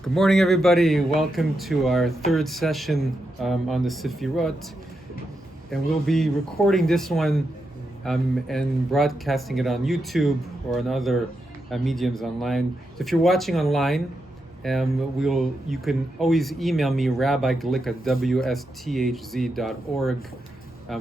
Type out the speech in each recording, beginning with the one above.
Good morning, everybody. Welcome to our third session on the Sefirot. And we'll be recording this one and broadcasting it on YouTube or on other mediums online. So if you're watching online, you can always email me, rabbiglick at wsthz.org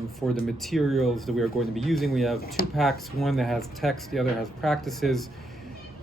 for the materials that we are going to be using. We have two packs, one that has text, the other has practices.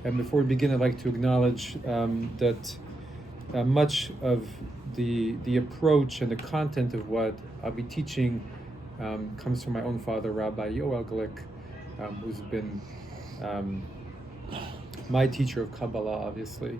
And before we begin, I'd like to acknowledge that much of the approach and the content of what I'll be teaching comes from my own father, Rabbi Glick, who's been my teacher of Kabbalah, obviously,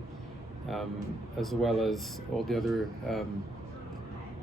as well as all the other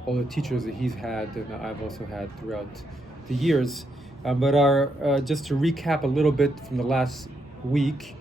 all the teachers that he's had and I've also had throughout the years. But our just to recap a little bit from the last week,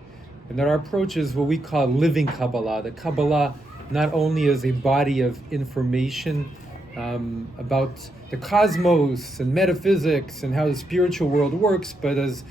and that our approach is what we call living Kabbalah. The Kabbalah not only as a body of information about the cosmos and metaphysics and how the spiritual world works, but as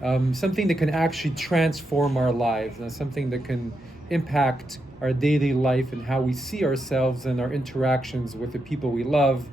something that can actually transform our lives, and something that can impact our daily life and how we see ourselves and our interactions with the people we love,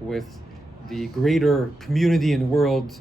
with the greater community and world,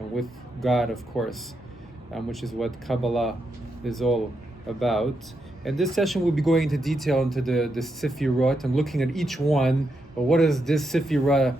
and with God, of course, which is what Kabbalah is all about. And this session we'll be going into detail into the Sefirot and looking at each one. Well, what does this Sefirah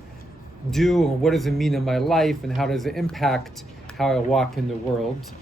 do, and what does it mean in my life, and how does it impact how I walk in the world?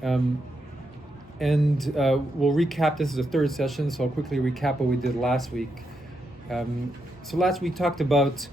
We'll recap. This is the third session, so I'll quickly recap what we did last week. So last week talked about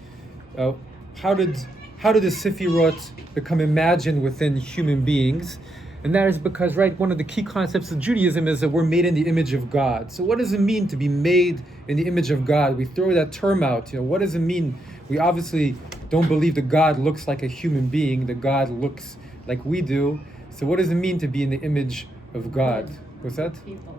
how did the Sefirot become imagined within human beings. And that is because, right, one of the key concepts of Judaism is that we're made in the image of God. So what does it mean to be made in the image of God? We throw that term out. What does it mean? We obviously don't believe that God looks like a human being, that God looks like we do. So what does it mean to be in the image of God? What's that? People.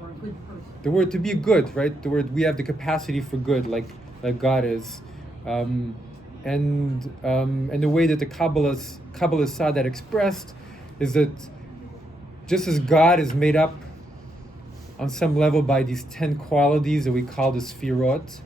Or a good person. The word to be good, right? The word, we have the capacity for good, like God is. And the way that the Kabbalists saw that expressed is that just as God is made up on some level by these 10 qualities that we call the Sefirot,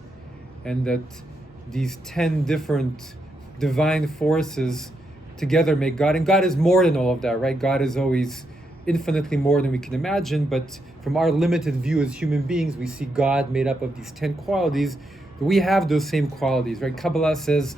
and that these 10 different divine forces together make God, and God is more than all of that, right? God is always infinitely more than we can imagine, but from our limited view as human beings, we see God made up of these 10 qualities. We have those same qualities, right? Kabbalah says,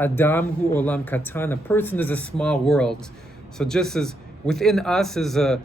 Adam hu olam katan, a person is a small world. So just as within us is the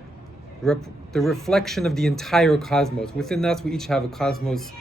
reflection of the entire cosmos. Within us, we each have a cosmos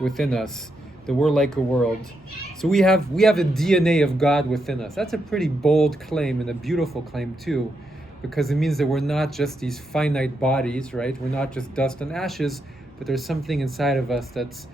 within us. That we're like a world. So we have the DNA of God within us. That's a pretty bold claim and a beautiful claim too, because it means that we're not just these finite bodies, right? We're not just dust and ashes, but there's something inside of us that's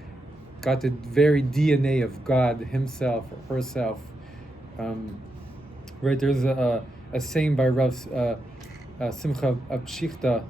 got the very DNA of God Himself or herself. Right? There's a saying by Rav Simcha Abshichta.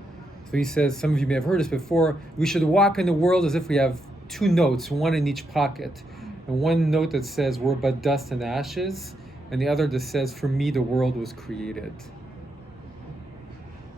So he says, some of you may have heard this before, we should walk in the world as if we have two notes, one in each pocket. And one note that says, we're but dust and ashes, and the other that says, for me the world was created.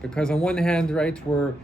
Because on one hand, we're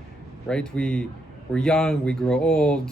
young, we grow old,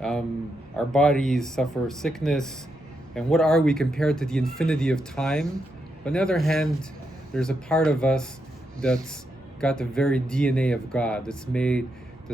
our bodies suffer sickness, and what are we compared to the infinity of time? On the other hand, there's a part of us that's got the very DNA of God, that's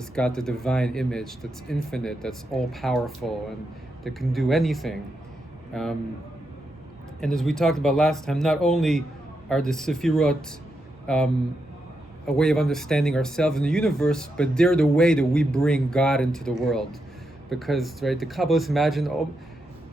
got the divine image, that's infinite, that's all-powerful, and that can do anything. And as we talked about last time, not only are the Sefirot a way of understanding ourselves in the universe, but they're the way that we bring God into the world. Because, right, the Kabbalists imagine,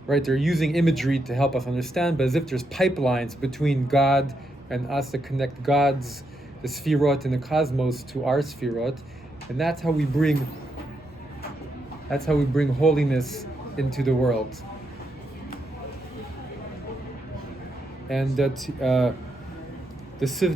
they're using imagery to help us understand, but as if there's pipelines between God and us that connect the Sefirot in the cosmos to our Sefirot, and that's how we bring holiness into the world. And that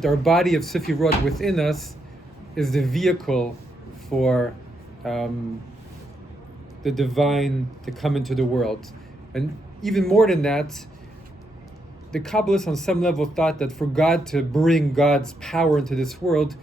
our body of Sefirot within us is the vehicle for the divine to come into the world. And even more than that, the Kabbalists on some level thought that for God to bring God's power into this world,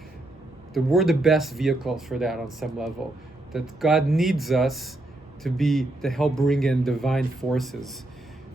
that we're the best vehicles for that on some level. that God needs us to help bring in divine forces.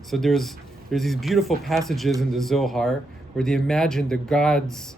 So there's these beautiful passages in the Zohar where they imagine the God's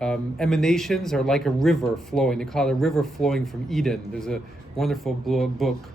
emanations are like a river flowing. They call it a river flowing from Eden. There's a wonderful book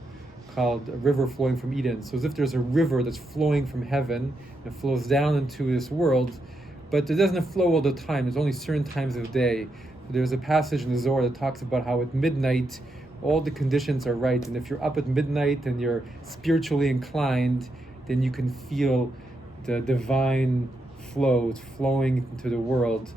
called A River Flowing from Eden. So as if there's a river that's flowing from heaven and flows down into this world, but it doesn't flow all the time. There's only certain times of day. There's a passage in the Zohar that talks about how at midnight all the conditions are right, and if you're up at midnight and you're spiritually inclined, then you can feel the divine flow flowing into the world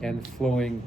and flowing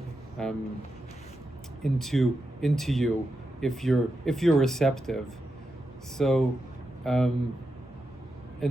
into you if you're receptive. So and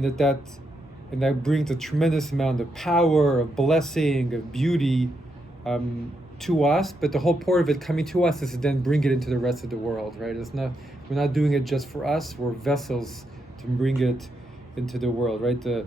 that brings a tremendous amount of power, of blessing, of beauty to us. But the whole point of it coming to us is to then bring it into the rest of the world, right? We're not doing it just for us. We're vessels to bring it into the world, right? The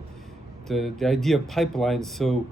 idea of pipelines. So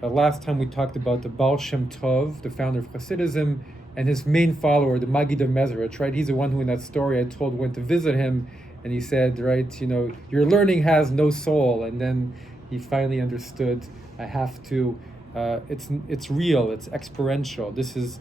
last time we talked about the Baal Shem Tov, the founder of Hasidism, and his main follower, the Maggid of Mezrich, right? He's the one who in that story I told went to visit him, and he said, right, your learning has no soul. And then he finally understood, I have to, it's real, it's experiential. This is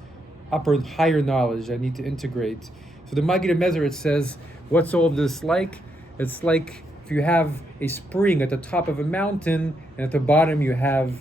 higher knowledge I need to integrate. So the Maggid of Mezrich says, what's all of this like? It's like if you have a spring at the top of a mountain, and at the bottom you have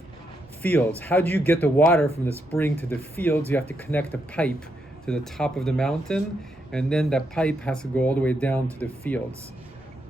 fields. How do you get the water from the spring to the fields? You have to connect a pipe to the top of the mountain, and then that pipe has to go all the way down to the fields.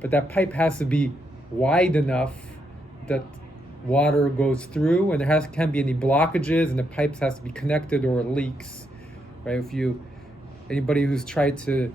But that pipe has to be wide enough that water goes through, and there can't be any blockages, and the pipes has to be connected or it leaks, right? Anybody who's tried to,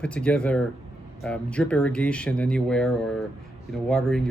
put together drip irrigation anywhere, or watering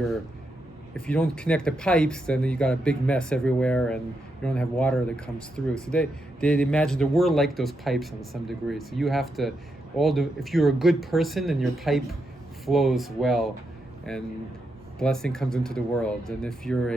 if you don't connect the pipes, then you got a big mess everywhere, and you don't have water that comes through. So they imagine that we're like those pipes on some degree. So you have to if you're a good person, and your pipe flows well, and blessing comes into the world. And if you're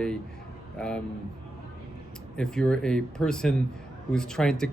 a person who's trying to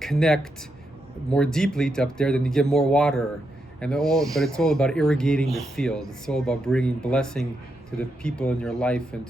connect more deeply to up there, then you get more water. But it's all about irrigating the field. It's all about bringing blessing to the people in your life and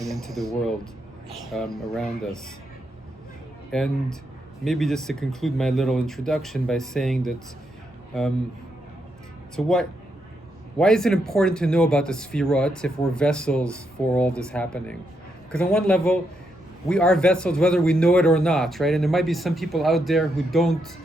into the world around us. And maybe just to conclude my little introduction by saying that, why is it important to know about the Sefirot if we're vessels for all this happening? Because on one level, we are vessels whether we know it or not, right? And there might be some people out there who don't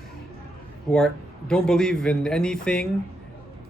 believe in anything,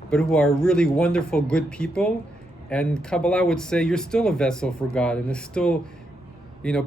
but who are really wonderful, good people. And Kabbalah would say you're still a vessel for God, and there's still,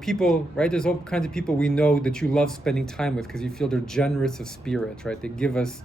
people, right? There's all kinds of people we know that you love spending time with because you feel they're generous of spirit, right? They give us.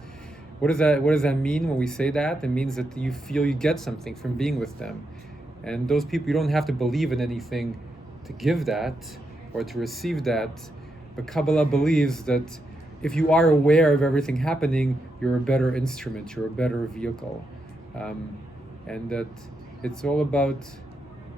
What does that mean when we say that? It means that you feel you get something from being with them, and those people, you don't have to believe in anything to give that or to receive that. But Kabbalah believes that if you are aware of everything happening, you're a better instrument, you're a better vehicle, and that it's all about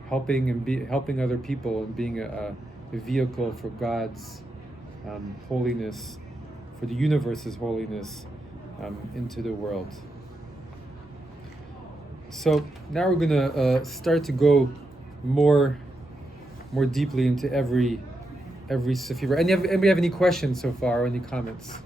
helping other people and being a vehicle for God's holiness, for the universe's holiness into the world. So now we're gonna start to go more deeply into every Saphira. Anybody have any questions so far, or any comments?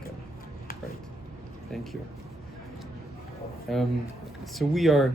Okay, right. Thank you. So we are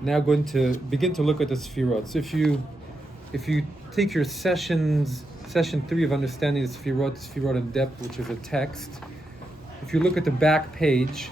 now going to begin to look at the Sefirot. So if you take your session 3 of Understanding the Sefirot in Depth, which is a text, if you look at the back page,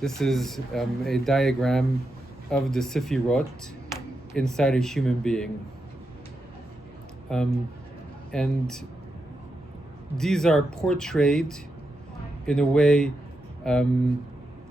this is a diagram of the Sefirot inside a human being. And these are portrayed in a way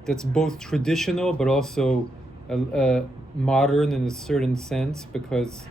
that's both traditional but also modern in a certain sense, because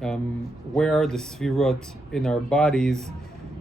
where are the Sefirot in our bodies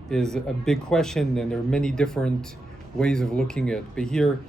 is a big question, and there are many different ways of looking at it. But here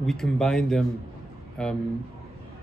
we combine them,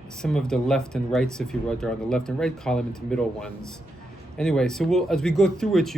some of the left and right Sefirot are on the left and right column into middle ones. Anyway, so as we go through it,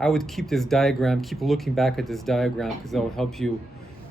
I would keep this diagram, keep looking back at this diagram, because that will help you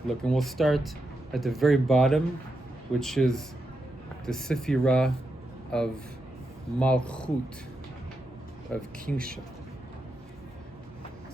look. And we'll start at the very bottom, which is the Saphira of Malchut, of Kingship.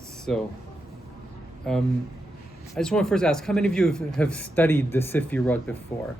So, I just want to first ask, how many of you have studied the Sefirot before?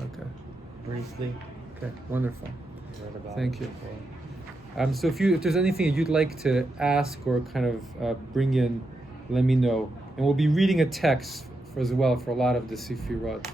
Okay. Briefly. Okay, wonderful. Read about Thank it you. before. So if there's anything that you'd like to ask or kind of bring in, let me know. And we'll be reading a text as well for a lot of the Sefirot.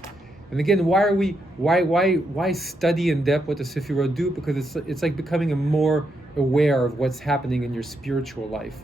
And again, why study in depth what the Sefirot do? Because it's like becoming more aware of what's happening in your spiritual life,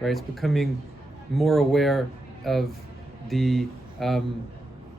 right? It's becoming more aware of the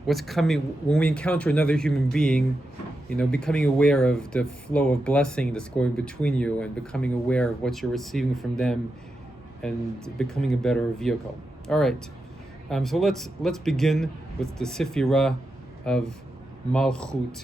what's coming when we encounter another human being. Becoming aware of the flow of blessing that's going between you, and becoming aware of what you're receiving from them, and becoming a better vehicle. All right. So let's begin with the Saphira of Malchut.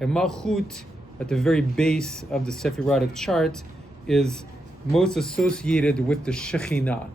And Malchut, at the very base of the Sephirotic chart, is most associated with the Shekhinah.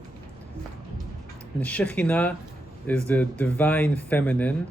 And the Shekhinah is the divine feminine,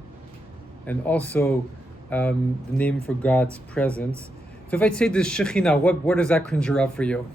and also the name for God's presence. So if I say the Shekhinah, what does that conjure up for you?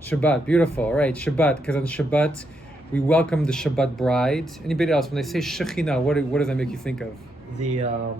Shabbat, beautiful. All right, Shabbat, because on Shabbat we welcome the Shabbat bride. Anybody else? When I say Shekhinah, what does that make you think of? The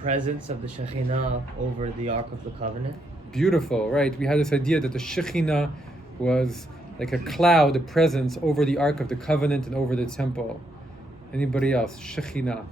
presence of the Shekhinah over the Ark of the Covenant. Beautiful, right? We had this idea that the Shekhinah was like a cloud, a presence over the Ark of the Covenant and over the temple. Anybody else? Shekhinah.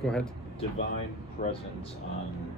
Go ahead. Divine presence on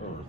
earth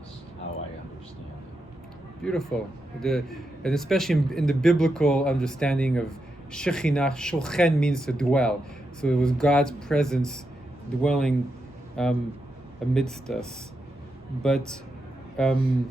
is how I understand it. Beautiful. And especially in the biblical understanding of Shekhinah, Shochen means to dwell. So it was God's presence dwelling amidst us. But the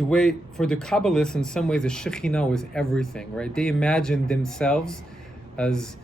way, for the Kabbalists, in some ways, the Shekhinah was everything, right? They imagined themselves as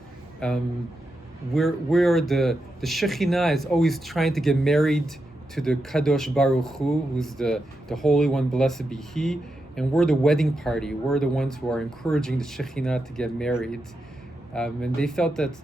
where the Shekhinah is always trying to get married to the Kadosh Baruch Hu, who's the Holy One, blessed be He, and we're the wedding party. We're the ones who are encouraging the Shekhinah to get married. And they felt that,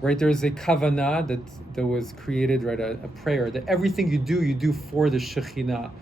right, there's a kavanah that was created, right, a prayer, that everything you do for the Shekhinah,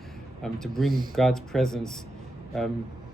to bring God's presence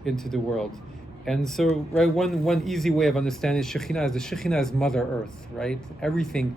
into the world. And so, right, one easy way of understanding Shekhinah is the Shekhinah is Mother Earth, right? Everything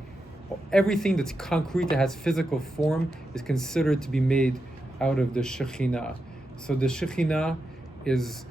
that's concrete, that has physical form, is considered to be made out of the Shekhinah. So the Shekhinah is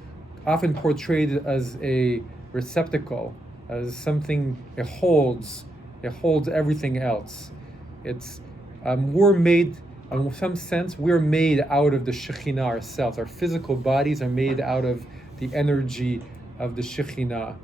often portrayed as a receptacle, as something it holds everything else. It's we're made, in some sense, we're made out of the Shekhinah ourselves. Our physical bodies are made out of the energy of the Shekhinah,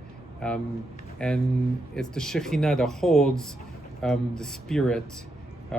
and it's the Shekhinah that holds the spirit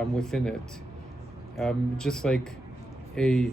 within it. Just like the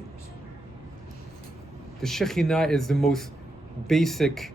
Shekhinah is the most basic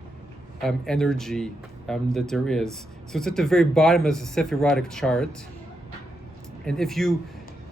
energy that there is. So it's at the very bottom of the Sephirotic chart. And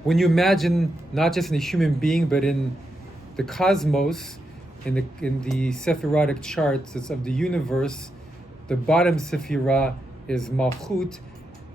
when you imagine, not just in a human being, but in the cosmos, in the Sephirotic charts of the universe, the bottom Sephirah is Malchut,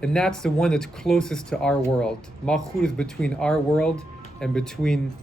and that's the one that's closest to our world. Malchut is between our world and between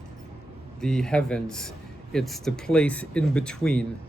the heavens. It's the place in between.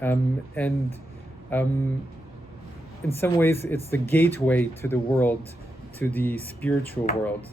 In some ways, it's the gateway to the world, to the spiritual world.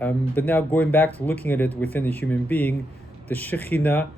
But now going back to looking at it within a human being, the Shekhinah,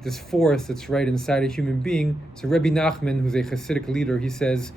this force that's right inside a human being. So Rabbi Nachman, who's a Hasidic leader, he says,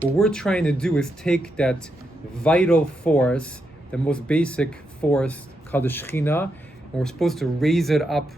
what we're trying to do is take that vital force, the most basic force called the Shekhinah, and we're supposed to raise it up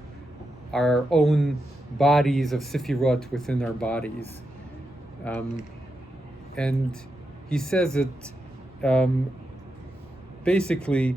our own bodies of Sefirot within our bodies. And he says that basically,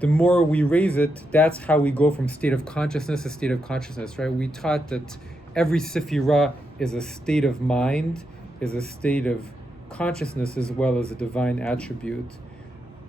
the more we raise it, that's how we go from state of consciousness to state of consciousness, right? We taught that every Sefirah is a state of mind, is a state of consciousness, as well as a divine attribute.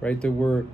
right? That we're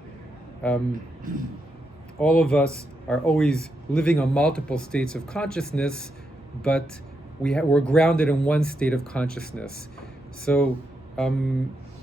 all of us are always living on multiple states of consciousness, but we're grounded in one state of consciousness. So,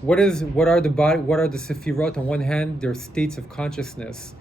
what are the Sefirot? On one hand, they're states of consciousness,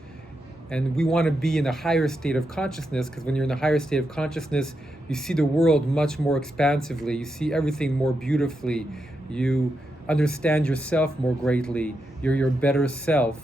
and we want to be in a higher state of consciousness, because when you're in a higher state of consciousness, you see the world much more expansively. You see everything more beautifully. You understand yourself more greatly. You're your better self.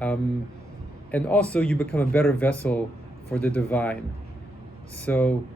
And also you become a better vessel for the divine. So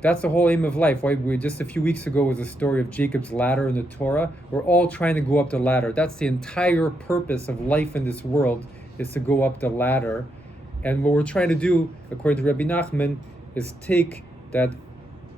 that's the whole aim of life. Right? Just a few weeks ago was a story of Jacob's ladder in the Torah. We're all trying to go up the ladder. That's the entire purpose of life in this world, is to go up the ladder. And what we're trying to do, according to Rabbi Nachman, is take that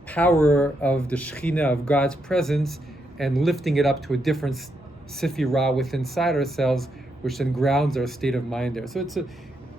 power of the Shekhinah, of God's presence, and lifting it up to a different Saphira within inside ourselves, which then grounds our state of mind there. So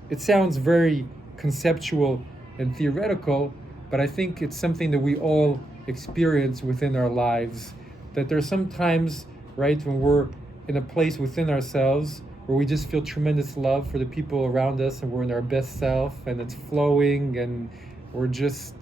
it sounds very conceptual and theoretical, but I think it's something that we all experience within our lives. That there's sometimes, right, when we're in a place within ourselves where we just feel tremendous love for the people around us, and we're in our best self, and it's flowing, and we're just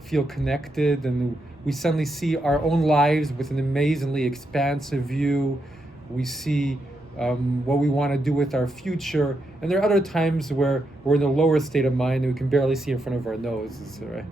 feel connected, and we suddenly see our own lives with an amazingly expansive view. We see what we want to do with our future. And there are other times where we're in a lower state of mind and we can barely see in front of our noses, right?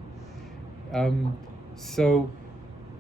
So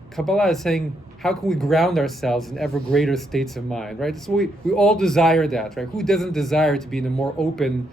Kabbalah is saying, how can we ground ourselves in ever greater states of mind, right? So we all desire that, right? Who doesn't desire to be in a more open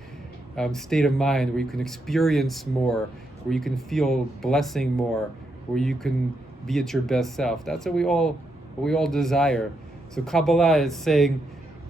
state of mind, where you can experience more, where you can feel blessing more, where you can be at your best self? That's what we all desire. So Kabbalah is saying,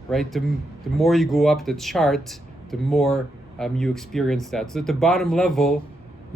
right, the more you go up the chart, the more you experience that. So at the bottom level,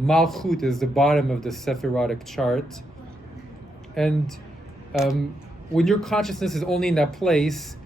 Malchut is the bottom of the Sephirotic chart. And when your consciousness is only in that place,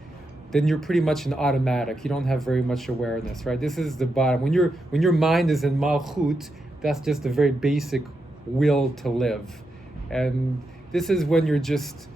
then you're pretty much an automatic. You don't have very much awareness, right? This is the bottom. When your mind is in Malchut, that's just a very basic will to live. And this is when you're just,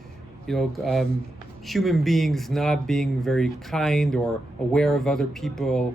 human beings not being very kind or aware of other people,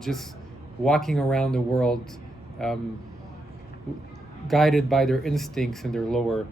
just walking around the world, guided by their instincts and their lower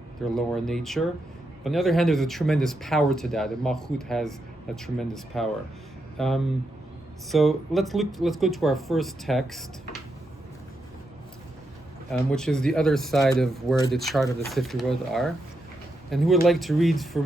nature. On the other hand, there's a tremendous power to that. And Malchut has a tremendous power. So let's go to our first text, which is the other side of where the chart of the Sefirot are. And who would like to read for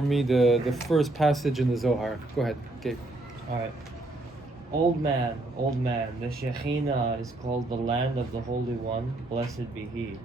me the first passage in the Zohar? Go ahead, Gabe. All right. Old man, the Shekhinah is called the land of the Holy One, blessed be He.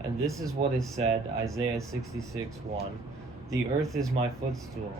And this is what is said, Isaiah 66:1. The earth is my footstool.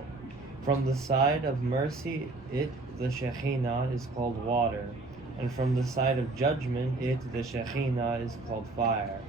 From the side of mercy, the Shekhinah, is called water. And from the side of judgment, the Shekhinah, is called fire.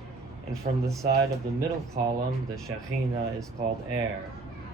And from the side of the middle column, the Shekhinah is called air.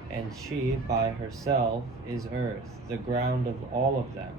And she, by herself, is earth, the ground of all of them.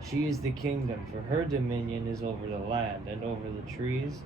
She is the kingdom, for her dominion is over the land, and over the trees,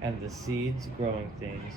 and the seeds, growing things,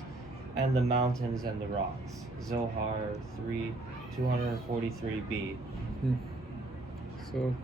and the mountains and the rocks. Zohar 243b. So,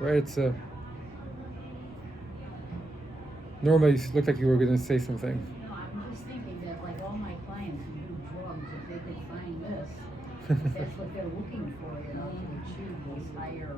right, it's a... Norma, you looked like you were going to say something. No, I'm just thinking that, like, all my clients who do drugs, if they could find this, that's what they're looking for, to achieve this higher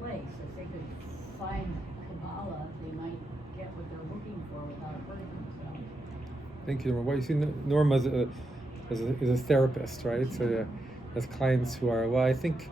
place. If they could find Kabbalah, they might get what they're looking for without hurting themselves. Thank you, Norma. Well, you see, Norma is a therapist, right? So has clients who are, well, I think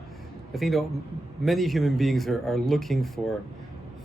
many human beings are looking for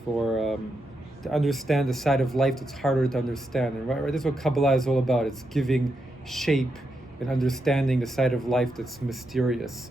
to understand the side of life that's harder to understand. And right, that's what Kabbalah is all about. It's giving shape and understanding the side of life that's mysterious.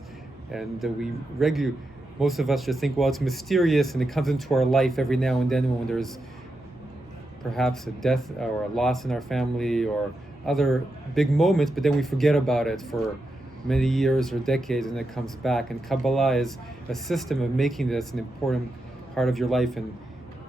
And most of us just think, well, it's mysterious and it comes into our life every now and then when there's perhaps a death or a loss in our family or other big moments, but then we forget about it for many years or decades and it comes back. And Kabbalah is a system of making this an important part of your life and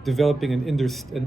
developing an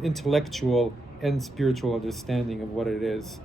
intellectual and spiritual understanding of what it is.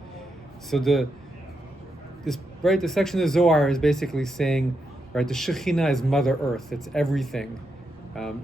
So the section of Zohar is basically saying right? The Shekhinah is Mother Earth. It's everything.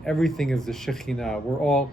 Everything is the Shekhinah. We're all,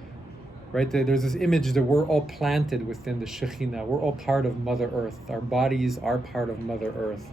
right? There's this image that we're all planted within the Shekhinah. We're all part of Mother Earth. Our bodies are part of Mother Earth.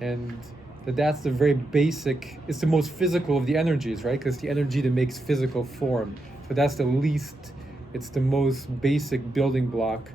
And that's the very basic, it's the most physical of the energies, right? Because the energy that makes physical form. So that's the least, it's the most basic building block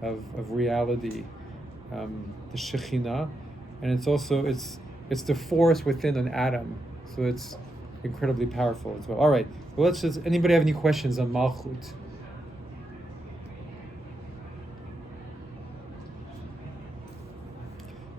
of reality, the Shekhinah. And it's also, it's the force within an atom. So it's incredibly powerful as well. All right, well, let's just, anybody have any questions on Malchut?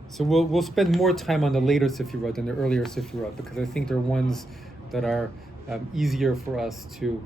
So we'll spend more time on the later Sefirot than the earlier Sefirot, because I think they're ones that are easier for us to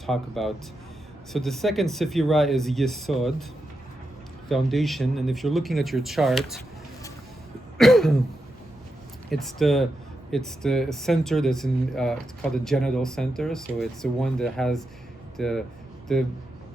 talk about. So the second Sefirah is Yesod, foundation, and if you're looking at your chart, it's the center that's in, it's called the genital center, so it's the one that has the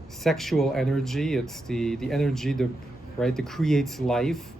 sexual energy, it's the energy that creates life.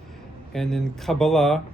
And in Kabbalah,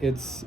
it's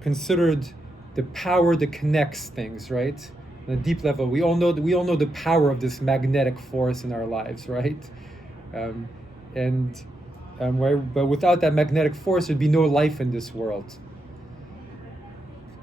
considered the power that connects things, right? On a deep level, we all know the power of this magnetic force in our lives, right? But without that magnetic force, there'd be no life in this world.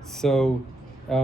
So, so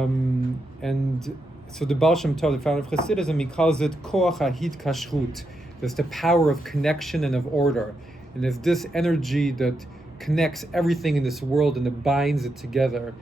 the Baal Shem Tov, the founder of Hasidism, he calls it koach hahidkashrut. There's the power of connection and of order. And there's this energy that connects everything in this world and it binds it together.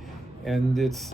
And it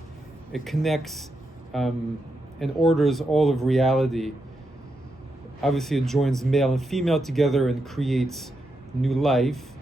connects and orders all of reality. Obviously, it joins male and female together and creates new life.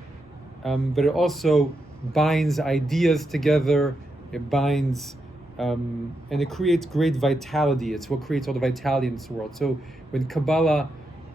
But it also binds ideas together. It binds, and it creates great vitality. It's what creates all the vitality in this world. So when Kabbalah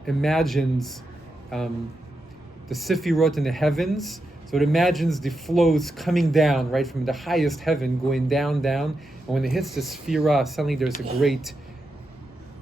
imagines the Sefirot in the heavens, so it imagines the flows coming down, right, from the highest heaven, going down, and when it hits the Saphira, suddenly there's a great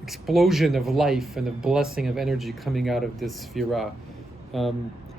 explosion of life and a blessing of energy coming out of this Saphira,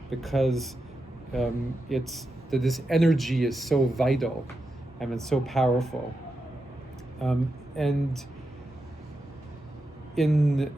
because it's that this energy is so vital and so powerful. And in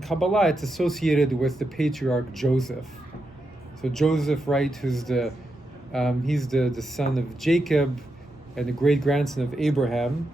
Kabbalah, it's associated with the Patriarch Joseph. So Joseph, right, who's he's the son of Jacob and the great grandson of Abraham.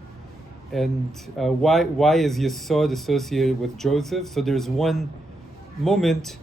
And why is Yesod associated with Joseph? So there's one moment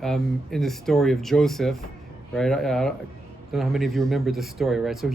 in the story of Joseph, right? I don't know how many of you remember the story, right? So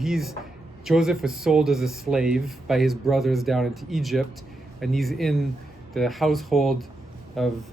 Joseph was sold as a slave by his brothers down into Egypt, and he's in the household of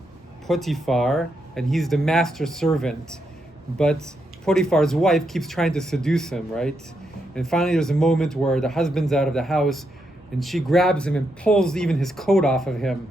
Potiphar, and he's the master servant. But Potiphar's wife keeps trying to seduce him, right? And finally there's a moment where the husband's out of the house, and she grabs him and pulls even his coat off of him.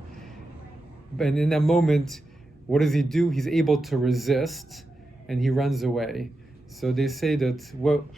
And in that moment, what does he do? He's able to resist, and he runs away. So they say that,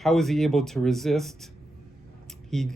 how is he able to resist? The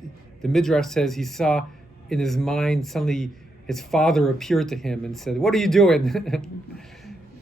Midrash says he saw in his mind suddenly his father appeared to him and said, "What are you doing?"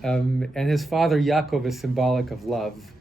And his father Yaakov is symbolic of love.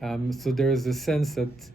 So there is a sense that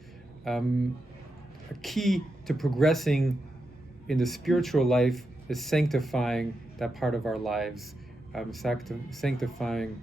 a key to progressing in the spiritual life is sanctifying that part of our lives, sanctifying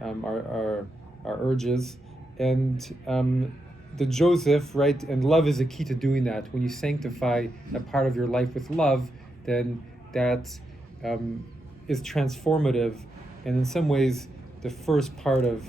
our urges, and the Joseph, right? And love is a key to doing that. When you sanctify that part of your life with love, then that is transformative, and in some ways, the first part of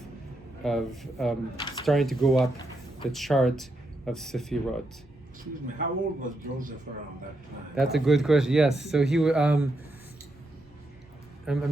starting to go up the chart of Sefirot. Excuse me, how old was Joseph around that time? That's a good question. Yes, so he. I'm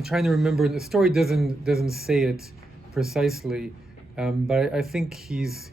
trying to remember. The story doesn't say it precisely, but I think he's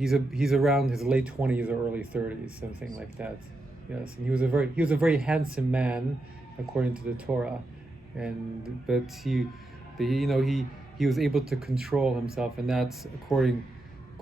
around his late 20s or early 30s, something like that. Yes, and he was a very handsome man, according to the Torah, but he was able to control himself, and that's according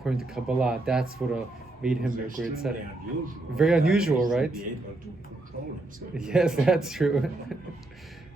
to Kabbalah. That's what made him a great setter. Very unusual, right? To be able to control himself. Yes, that's true.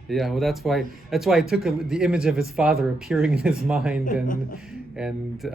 Yeah, well, that's why I took the image of his father appearing in his mind, and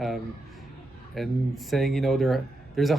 and saying, you know, there's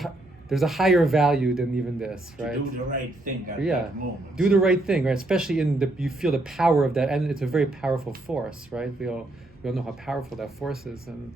a higher value than even this, right? To do the right thing at Yeah, that moment. do the right thing, right? Especially you feel the power of that, and it's a very powerful force, right? We all know how powerful that force is, and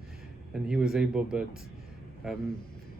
he was able, but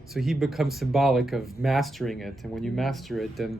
so he becomes symbolic of mastering it, and when you master it, then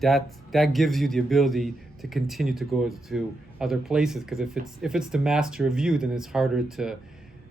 that gives you the ability to continue to go to other places, because if it's the master of you, then it's harder to,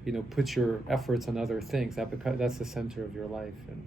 you know, put your efforts on other things. That's the center of your life, and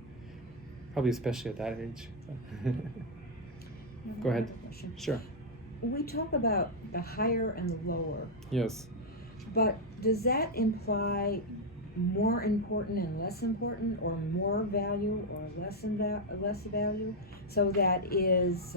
probably especially at that age. Go ahead. Question. Sure. We talk about the higher and the lower, Yes. but does that imply more important and less important, or more value or less value? So that is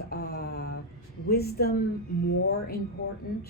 wisdom more important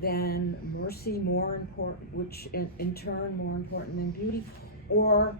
than mercy more important, which in turn more important than beauty, or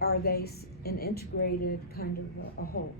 are they an integrated kind of a whole?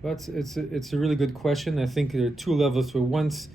Well, it's a really good question. I think there are two levels to it.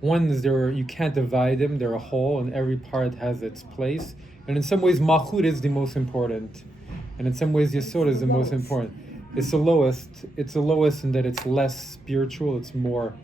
One is you can't divide them. They're a whole, and every part has its place. And in some ways, Malchut is the most important, and in some ways, Yesod is the most important. It's the lowest. It's the lowest in that it's less spiritual. It's more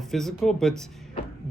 physical. But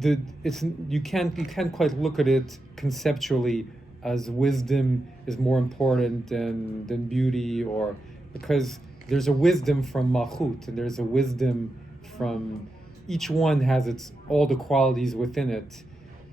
you can't quite look at it conceptually as wisdom is more important than beauty, or because there's a wisdom from Malchut, and there's a wisdom from each one has all the qualities within it.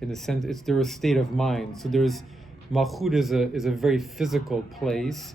In a sense, they're a state of mind. So there's Malchut is a very physical place,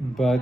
but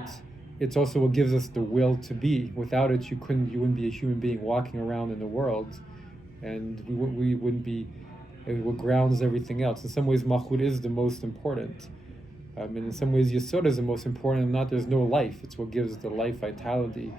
it's also what gives us the will to be. Without it, you wouldn't be a human being walking around in the world, and we wouldn't be. What grounds everything else. In some ways, Malchut is the most important, and in some ways, Yesod is the most important. And not there's no life; it's what gives the life vitality.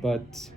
But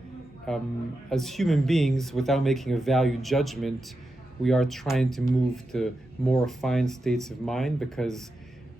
as human beings, without making a value judgment, we are trying to move to more refined states of mind, because,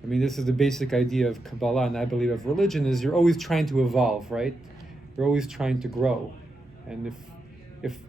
I mean, this is the basic idea of Kabbalah, and I believe of religion, is you're always trying to evolve, right? You're always trying to grow. And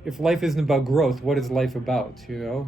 if life isn't about growth, what is life about, you know?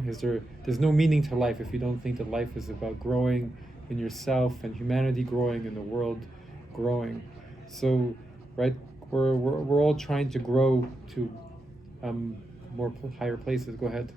There's no meaning to life if you don't think that life is about growing in yourself, and humanity growing, and the world growing. So, right, we're all trying to grow to higher places. Go ahead.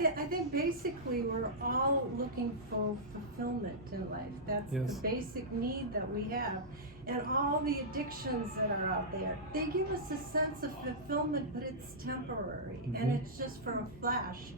I think basically we're all looking for fulfillment in life. That's Yes. the basic need that we have. And all the addictions that are out there, they give us a sense of fulfillment, but it's temporary, and it's just for a flash.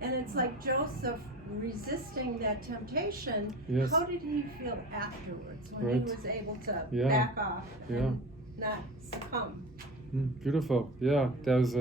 And it's like Joseph resisting that temptation. Yes. How did he feel afterwards when Right. he was able to Yeah. back off Yeah. and not succumb? Beautiful. Yeah, that was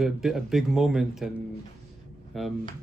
a big moment, and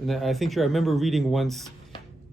I think I remember reading once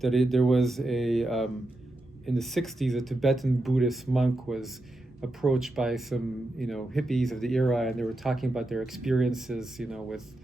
that there was in the 60s, a Tibetan Buddhist monk was approached by some, you know, hippies of the era, and they were talking about their experiences, you know, with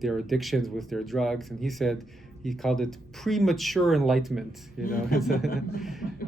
their addictions, with their drugs, and he called it premature enlightenment, you know.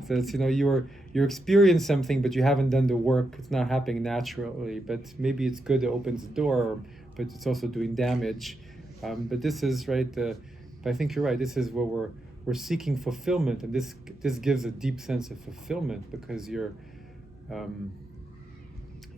So it's, you know, you're experiencing something, but you haven't done the work. It's not happening naturally, but maybe it's good, it opens the door, but it's also doing damage. But this is right. But I think you're right. This is what we're seeking fulfillment, and this gives a deep sense of fulfillment, because you're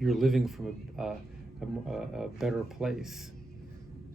living from a better place.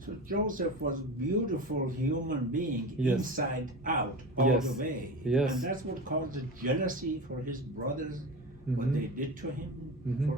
So Joseph was a beautiful human being, Yes. inside out, all Yes. the way. Yes. And that's what caused the jealousy for his brothers, what Mhm. they did to him. Mhm. For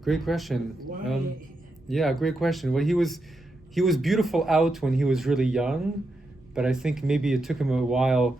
Great question. why? Yeah, great question. Well, he was beautiful out when he was really young, but I think maybe it took him a while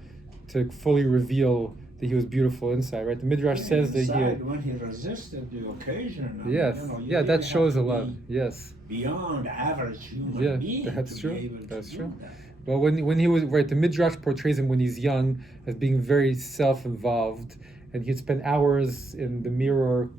to fully reveal that he was beautiful inside, right? The Midrash says that Inside, when he resisted the occasion. I mean, yes, you know, you yeah, really that have shows to a lot. be Yes. Beyond average human Yeah, being that's to true. be able to That's do true. that. Well, when he was right, the Midrash portrays him when he's young as being very self-involved, and he'd spend hours in the mirror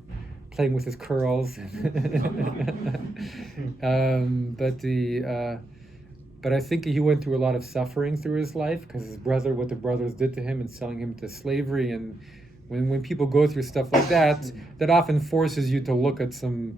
playing with his curls. But I think he went through a lot of suffering through his life, because what the brothers did to him and selling him to slavery. And when people go through stuff like that, that often forces you to look at some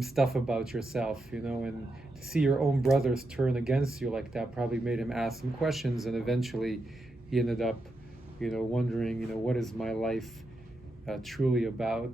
stuff about yourself, you know, and to see your own brothers turn against you like that probably made him ask some questions, and eventually he ended up, wondering, what is my life truly about?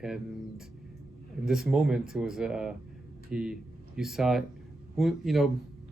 And in this moment, it was you saw,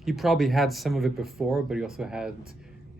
he probably had some of it before, but he also had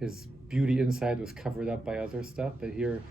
his beauty inside was covered up by other stuff. But here,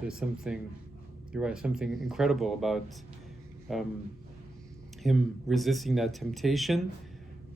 there's something. You're right. Something incredible about him resisting that temptation,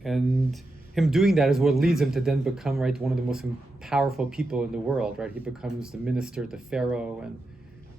and him doing that is what leads him to then become one of the most powerful people in the world. Right, he becomes the minister to Pharaoh and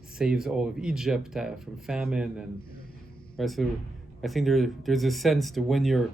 saves all of Egypt from famine. And right, so I think there's a sense that when you're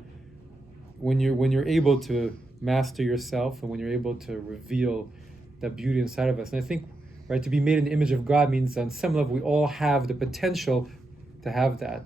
able to master yourself and when you're able to reveal that beauty inside of us, and I think to be made in the image of God means on some level we all have the potential to have that,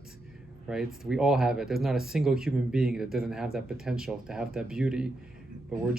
right? We all have it. There's not a single human being that doesn't have that potential to have that beauty, but we're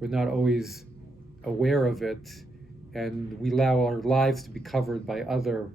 not always aware of it, and we allow our lives to be covered by other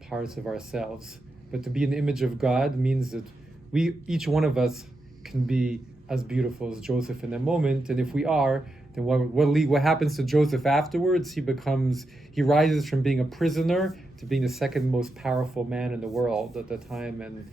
parts of ourselves. But to be in the image of God means that each one of us can be as beautiful as Joseph in that moment, and if we are, then what happens to Joseph afterwards? He rises from being a prisoner to being the second most powerful man in the world at the time, and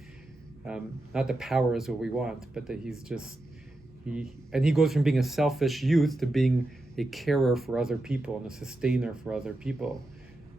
not the power is what we want, but that he goes from being a selfish youth to being a carer for other people and a sustainer for other people,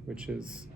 which is,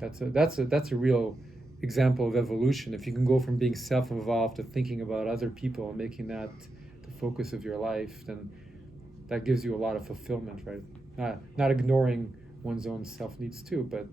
that's a real example of evolution. If you can go from being self-involved to thinking about other people and making that the focus of your life, then that gives you a lot of fulfillment, right? Not ignoring one's own self needs too, but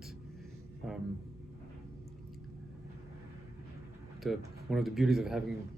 one of the beauties of having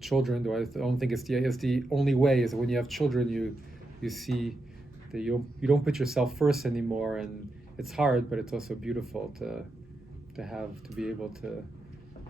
children, though I don't think it's the only way, is that when you have children, you see that you don't put yourself first anymore, and it's hard, but it's also beautiful to be able to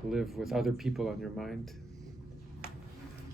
live with other people on your mind.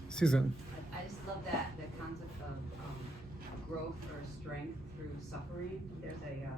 Susan. I just love that the concept of growth or strength through suffering. There's a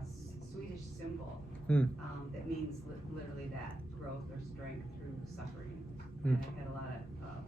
Swedish symbol that means literally that, growth or strength through suffering. And I've had a lot of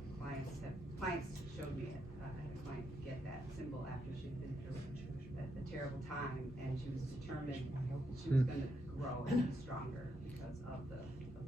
clients showed me it. I had a client get that symbol after she'd been through a terrible time, and she was determined she was going to grow and be stronger because of the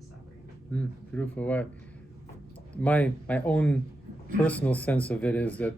suffering. Beautiful. My own personal sense of it is that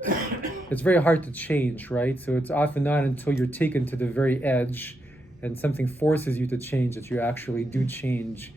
it's very hard to change, right? So it's often not until you're taken to the very edge and something forces you to change that you actually do change.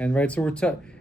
And right, so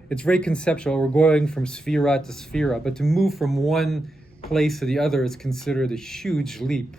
it's very conceptual. We're going from Saphira to Saphira, but to move from one place to the other is considered a huge leap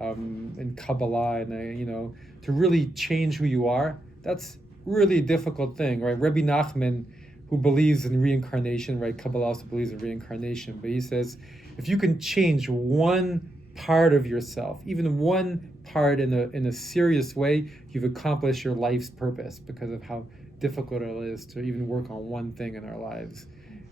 in Kabbalah, and to really change who you are, that's really a difficult thing, right? Rabbi Nachman, who believes in reincarnation, right? Kabbalah also believes in reincarnation, but he says, if you can change one part of yourself, even one part in a serious way, you've accomplished your life's purpose, because of how difficult it is to even work on one thing in our lives.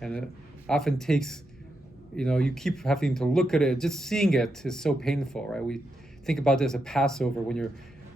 And it often takes, you keep having to look at it, just seeing it is so painful, right? We think about this at Passover, when you're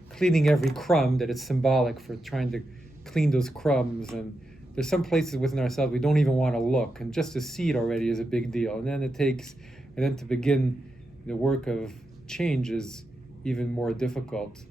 cleaning every crumb, that it's symbolic for trying to clean those crumbs, and there's some places within ourselves we don't even want to look, and just to see it already is a big deal. And then to begin the work of change is even more difficult.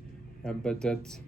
But that,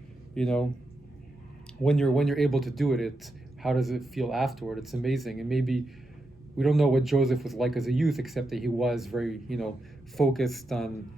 when you're able to do it, how does it feel afterward? It's amazing. And maybe we don't know what Joseph was like as a youth, except that he was very, focused on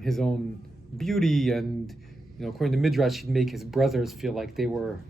his own beauty, and according to Midrash, he'd make his brothers feel like they were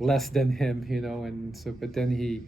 less than him, and so, but then he,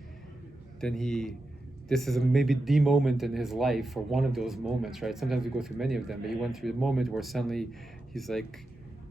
this is maybe the moment in his life, or one of those moments, right? Sometimes we go through many of them, but he went through a moment where suddenly he's like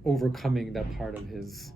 overcoming that part of his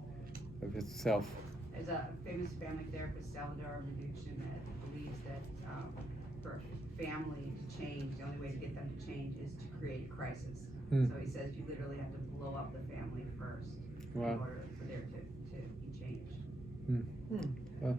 self. There's a famous family therapist, Salvador Reduction, that believes that for a family to change, the only way to get them to change is to create a crisis. So he says you literally have to blow up the family first in order for there to be change. Well,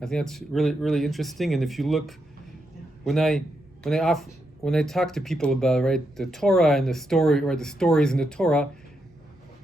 I think that's really, really interesting. And if you look, when I talk to people about, right, the Torah and the story, or the stories in the Torah,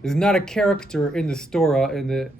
there's not a character in the Torah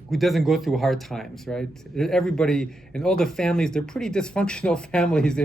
who doesn't go through hard times, right? Everybody and all the families, they're pretty dysfunctional families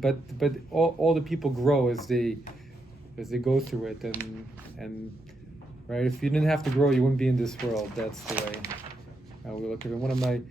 but all the people grow as they go through it, and right, if you didn't have to grow, you wouldn't be in this world. That's the way we look at it.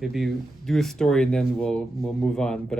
Maybe do a story and then we'll move on. But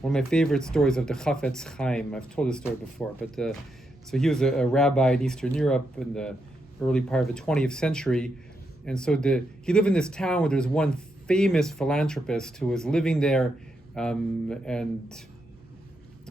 one of my favorite stories of the Chafetz Chaim, I've told this story before, but so he was a rabbi in Eastern Europe in the early part of the 20th century, and so he lived in this town where there's one famous philanthropist who was living there, and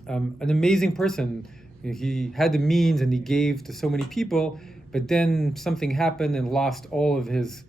an amazing person. He had the means and he gave to so many people, but then something happened and lost all of his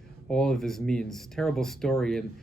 means. Terrible story. And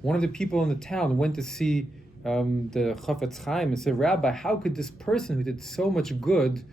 one of the people in the town went to see the Chafetz Chaim and said, "Rabbi, how could this person who did so much good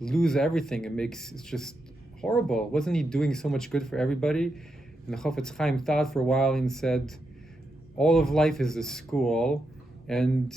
lose everything? It's just horrible. Wasn't he doing so much good for everybody?" And the Chafetz Chaim thought for a while and said, "All of life is a school, and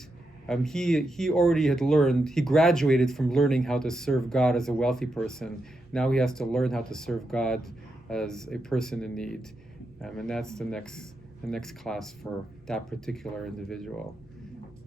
he already had learned. He graduated from learning how to serve God as a wealthy person. Now he has to learn how to serve God as a person in need, and that's the next class for that particular individual."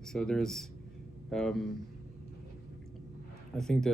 So there's, I think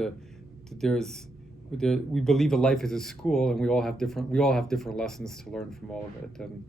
we believe a life is a school, and we all have different lessons to learn from all of it. And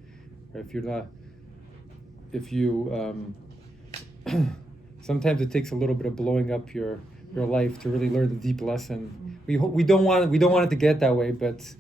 sometimes it takes a little bit of blowing up your life to really learn the deep lesson. We don't want it to get that way, but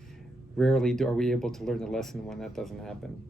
rarely are we able to learn the lesson when that doesn't happen.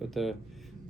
But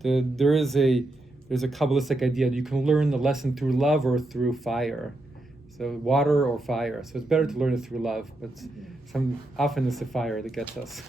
there's a Kabbalistic idea that you can learn the lesson through love or through fire. So water or fire. So it's better to learn it through love, but often it's the fire that gets us.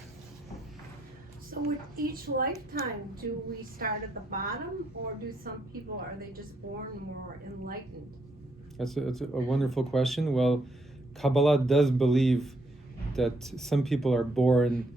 So with each lifetime, do we start at the bottom, or do some people, are they just born more enlightened? That's a wonderful question. Well, Kabbalah does believe that some people are born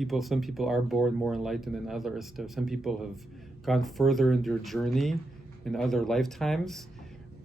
more enlightened than others. Some people have gone further in their journey in other lifetimes.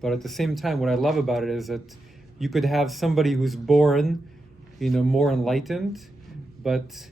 But at the same time, what I love about it is that you could have somebody who's born, more enlightened, but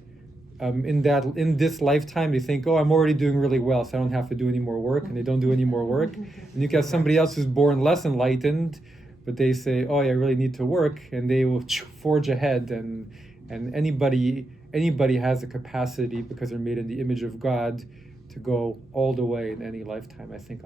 in this lifetime they think, "Oh, I'm already doing really well, so I don't have to do any more work," and they don't do any more work. And you can have somebody else who's born less enlightened, but they say, "Oh, yeah, I really need to work," and they will forge ahead. And anybody has a capacity, because they're made in the image of God, to go all the way in any lifetime. I think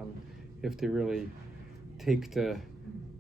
if they really take the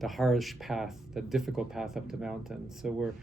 harsh path, the difficult path up the mountain. So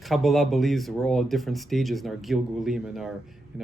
Kabbalah believes that we're all at different stages in our Gilgulim, in our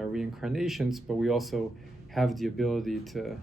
reincarnations, but we also have the ability to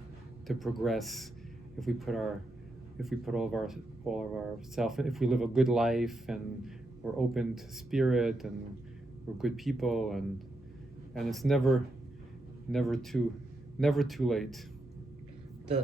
progress if we put all of our self, if we live a good life and we're open to spirit and we're good people, and it's never too late.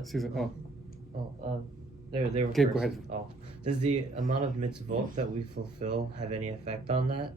Susan, they were okay, first. go ahead. Oh, does the amount of mitzvot that we fulfill have any effect on that?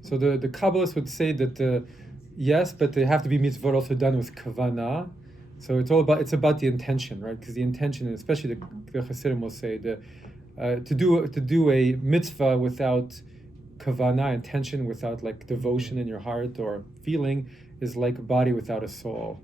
So the Kabbalists would say that yes, but they have to be mitzvot also done with kavanah. So it's about the intention, right? Because the intention, and especially the Hasidim will say to do a mitzvah without kavanah, intention, without like devotion in your heart or feeling, is like a body without a soul.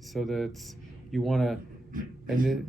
So that's you want to, and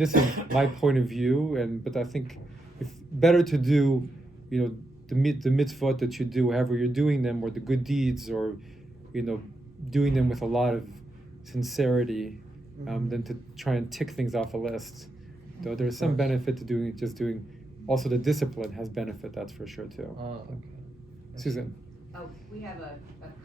this is my point of view, but I think it's better to do, the mitzvot that you do, however you're doing them, or the good deeds, or doing them with a lot of sincerity, than to try and tick things off a list. Though there's some benefit to doing. Also, the discipline has benefit. That's for sure too. Oh, okay. Susan. Oh, we have a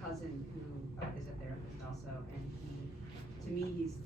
cousin who is a therapist also, and to me, he's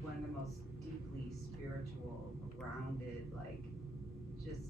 one of the most deeply spiritual, grounded, like, just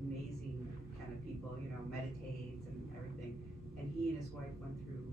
amazing kind of people, meditates and everything. And he and his wife went through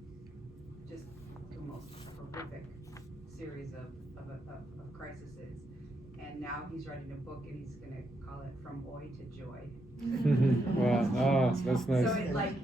just the most horrific series of crises. And now he's writing a book, and he's going to call it From Oi to Joy. Wow, oh, that's nice. So it's like,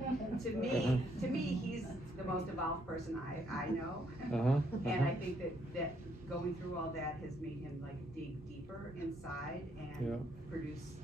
to me, he's the most evolved person I know. And I think that going through all that has made him like dig deeper inside and produce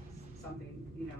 something,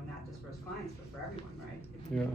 not just for his clients, but for everyone, right? Yeah.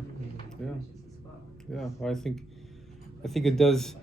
Finishes his book. Yeah, well, I think it does,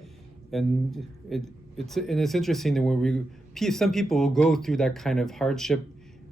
and it's interesting that when some people will go through that kind of hardship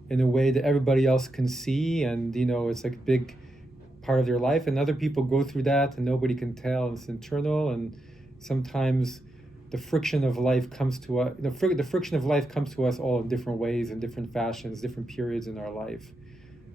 in a way that everybody else can see, and it's like a big part of their life, and other people go through that and nobody can tell. It's internal, and sometimes the friction of life comes to us. The friction of life comes to us all in different ways, in different fashions, different periods in our life.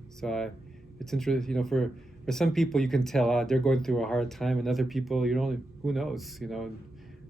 So it's interesting. For some people, you can tell they're going through a hard time, and other people, who knows?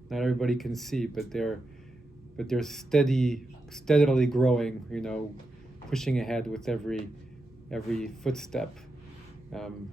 Not everybody can see, but they're steadily growing. Pushing ahead with every footstep. And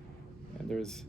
there's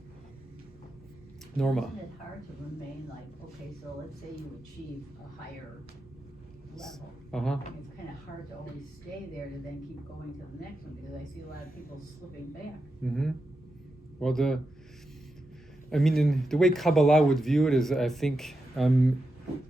Norma. Isn't it hard to remain like, okay, so let's say you achieve a higher level. It's kind of hard to always stay there to then keep going to the next one, because I see a lot of people slipping back. Well, in the way Kabbalah would view it is, I think,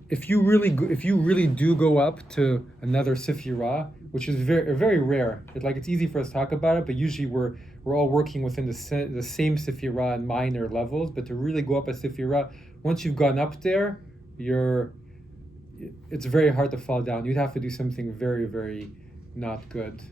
if you really do go up to another Saphira, which is very, very rare. It's easy for us to talk about it, but usually we're all working within the same Saphira and minor levels. But to really go up a Saphira, once you've gone up there, it's very hard to fall down. You'd have to do something very, very not good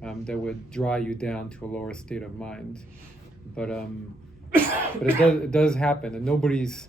that would draw you down to a lower state of mind. But it does happen, and nobody's.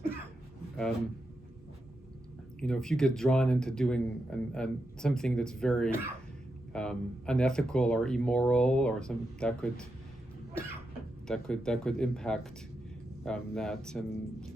If you get drawn into doing something that's very unethical or immoral, or that could impact that. And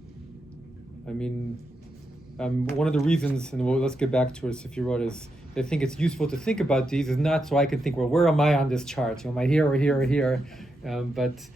one of the reasons, and let's get back to it, Sefirot, is I think it's useful to think about these, is not so I can think, well, where am I on this chart? Am I here or here or here? But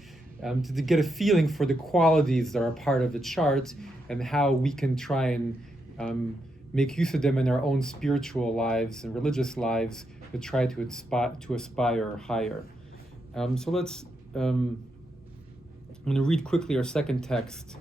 to get a feeling for the qualities that are part of the chart and how we can try and make use of them in our own spiritual lives and religious lives to try to aspire higher. So let's. I'm going to read quickly our second text.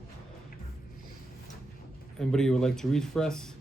Anybody would like to read for us?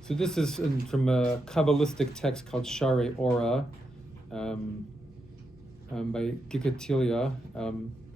So this is from a Kabbalistic text called Share Ora, by Gikatilia.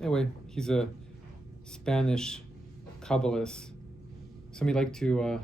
Anyway, he's a Spanish Kabbalist. Somebody like to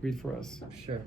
read for us? Sure.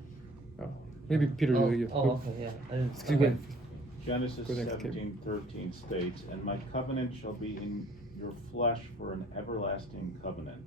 Maybe Peter. Okay, yeah. Excuse me. Genesis 17:13 states, "And my covenant shall be in your flesh for an everlasting covenant,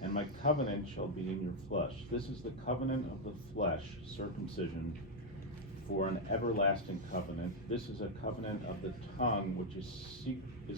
and my covenant shall be in your flesh. This is the covenant of the flesh, circumcision, for an everlasting covenant. This is a covenant of the tongue, which is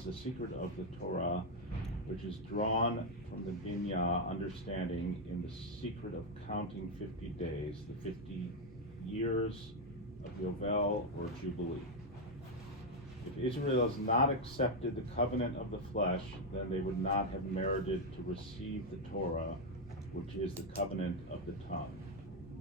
the secret of the Torah, which is drawn from the Binyah, understanding, in the secret of counting 50 days, the 50 years of Yovel or Jubilee. If Israel has not accepted the covenant of the flesh, then they would not have merited to receive the Torah, which is the covenant of the tongue.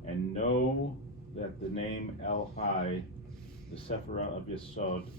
And know that the name El Hai, the Saphira of Yesod,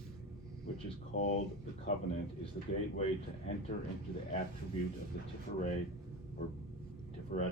which is called the covenant, is the gateway to enter into the attribute of the Tiferet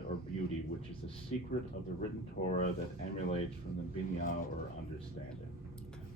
or beauty, which is the secret of the written Torah that emulates from the Binyah or understanding."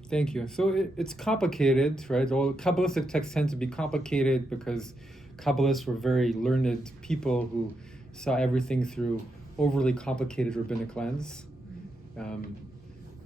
Thank you. So it's complicated, right? All Kabbalistic texts tend to be complicated because Kabbalists were very learned people who saw everything through overly complicated rabbinic lens.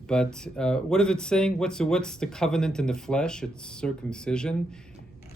But what is it saying? What's the covenant in the flesh? It's circumcision.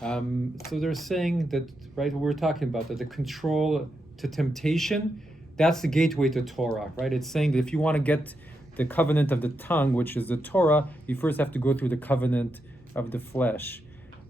So they're saying that, right, what we're talking about, that the control to temptation, that's the gateway to Torah, right? It's saying that if you want to get the covenant of the tongue, which is the Torah, you first have to go through the covenant of the flesh.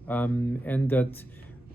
And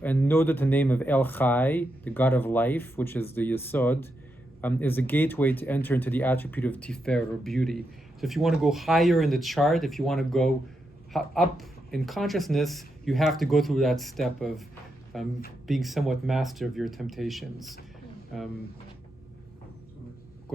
know that the name of El Chai, the God of life, which is the Yesod, is a gateway to enter into the attribute of Tiferet or beauty. So if you want to go higher in the chart, if you want to go up in consciousness, you have to go through that step of being somewhat master of your temptations. Go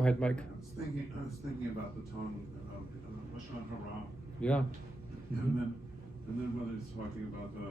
ahead, Mike. I was thinking about the tongue of Lashon Hara. Yeah. And then whether it's talking about the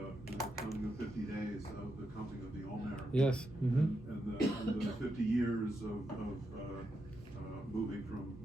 counting of 50 days of the counting of the Omer. Yes. And the 50 years of moving from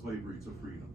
slavery to freedom.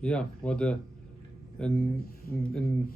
Yeah. Well, and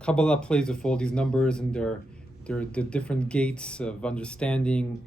Kabbalah plays with all these numbers, and they're the different gates of understanding.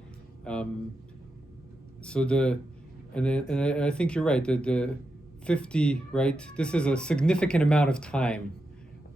I think you're right. The 50, right? This is a significant amount of time,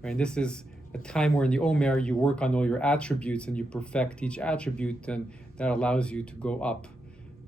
right? This is a time where in the Omer you work on all your attributes and you perfect each attribute, and that allows you to go up,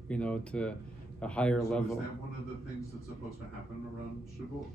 to a higher level. Is that one of the things that's supposed to happen around Shavuot?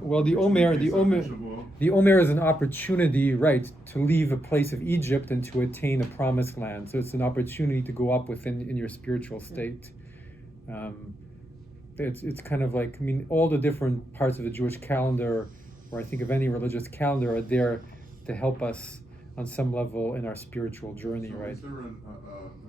Well, the Omer is an opportunity, right, to leave a place of Egypt and to attain a promised land. So it's an opportunity to go up in your spiritual state. It's kind of like, all the different parts of the Jewish calendar, or I think of any religious calendar, are there to help us on some level in our spiritual journey, so right? Is there a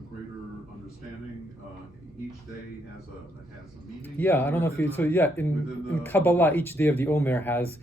greater understanding? Each day has a meaning? Yeah, I don't know if in Kabbalah, each day of the Omer has,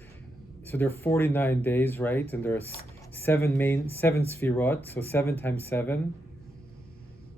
so there are 49 days, right? And there's seven Sefirot, so 7 times 7.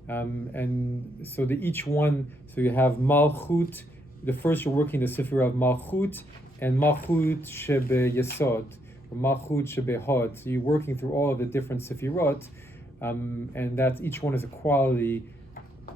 And so each one, so you have Malchut, the first you're working the Saphira of Malchut, and Malchut Shebe Yesod, or Malchut Shebe Hod. So you're working through all of the different Sefirot, and that each one is a quality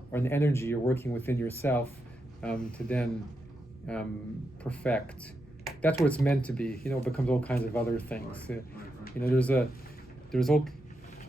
or an energy you're working within yourself to then perfect. That's what it's meant to be. It becomes all kinds of other things. Right.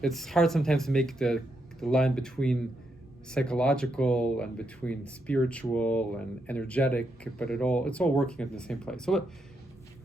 It's hard sometimes to make the line between psychological and between spiritual and energetic, but it's all working in the same place. So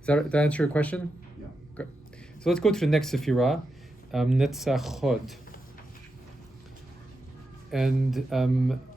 did that answer your question? Yeah. Good. So let's go to the next Saphira, Netzachod. And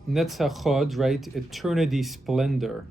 Netzachod, right? Eternity, splendor.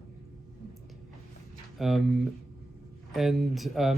The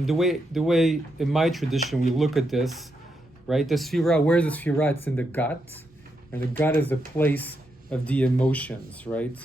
way in my tradition we look at this, right? The Saphira, where's the Saphira? It's in the gut, and the gut is the place of the emotions, right?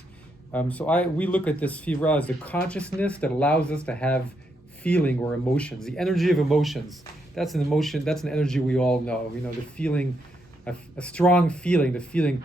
We look at this Saphira as the consciousness that allows us to have feeling or emotions, the energy of emotions. That's an emotion. That's an energy we all know. The feeling. A strong feeling, the feeling,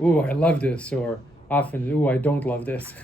ooh, I love this, or often, ooh, I don't love this.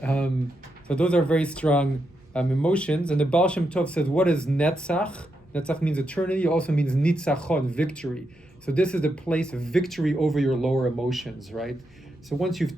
So those are very strong emotions. And the Baal Shem Tov says, what is Netzach? Netzach means eternity, also means Nitzachon, victory. So this is the place of victory over your lower emotions, right? So once you've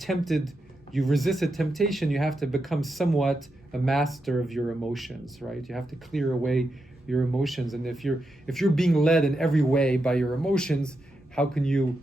resisted temptation, you have to become somewhat a master of your emotions, right? You have to clear away your emotions, and if you're being led in every way by your emotions, how can you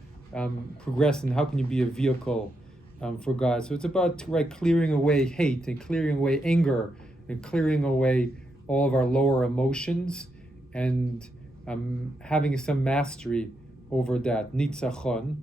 progress, and how can you be a vehicle for God? So it's about clearing away hate and clearing away anger and clearing away all of our lower emotions and having some mastery over that, nitzachon.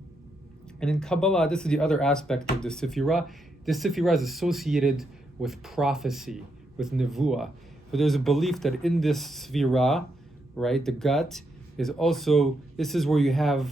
And in Kabbalah, this is the other aspect of the Saphira. The Saphira is associated with prophecy, with nevuah. So there's a belief that in this Saphira, right, the gut is also, this is where you have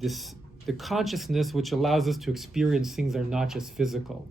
the consciousness which allows us to experience things that are not just physical.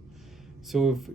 So if,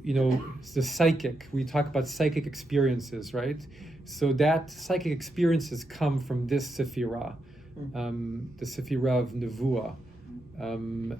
it's the psychic, we talk about psychic experiences, right? So that psychic experiences come from this Saphira, the Saphira of nevuah. And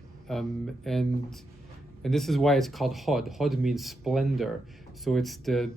this is why it's called Hod. Hod means splendor. So it's the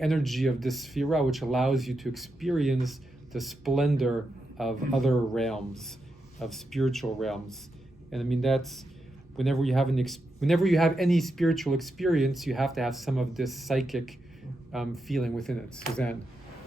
energy of this Saphira which allows you to experience the splendor of other realms, of spiritual realms. And that's whenever you have any spiritual experience, you have to have some of this psychic feeling within it. Suzanne.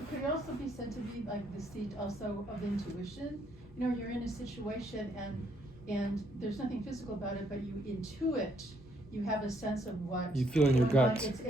Could it also be said to be like the seat also of intuition? You're in a situation and there's nothing physical about it, but you intuit. You have a sense of what you feel in your gut. It's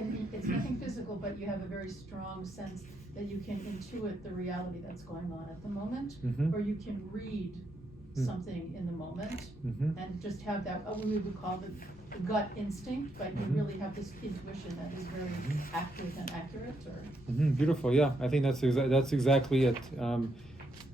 nothing physical, but you have a very strong sense that you can intuit the reality that's going on at the moment, or you can read something in the moment, and just have that, what we would call the gut instinct, but you really have this intuition that is very active and accurate. Or beautiful, yeah. I think that's exactly it.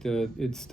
It's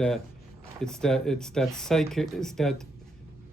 that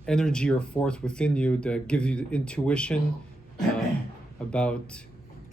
energy or force within you that gives you the intuition about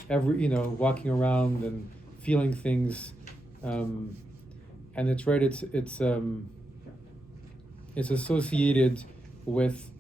walking around and feeling things, and it's right. It's associated with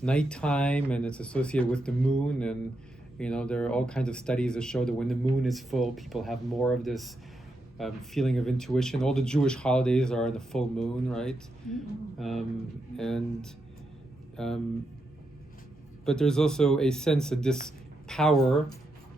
nighttime, and it's associated with the moon, and There are all kinds of studies that show that when the moon is full, people have more of this feeling of intuition. All the Jewish holidays are on the full moon, right? But there's also a sense of this power,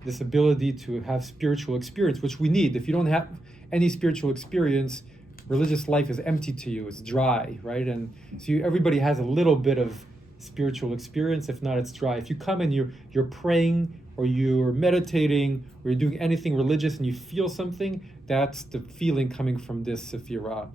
this ability to have spiritual experience, which we need. If you don't have any spiritual experience, religious life is empty to you. It's dry, right? And so everybody has a little bit of spiritual experience. If not, it's dry. If you come and you're praying, or you're meditating, or you're doing anything religious and you feel something, that's the feeling coming from this Saphira.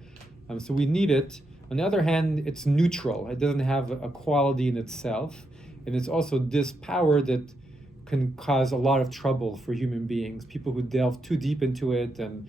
So we need it. On the other hand, it's neutral. It doesn't have a quality in itself. And it's also this power that can cause a lot of trouble for human beings. People who delve too deep into it and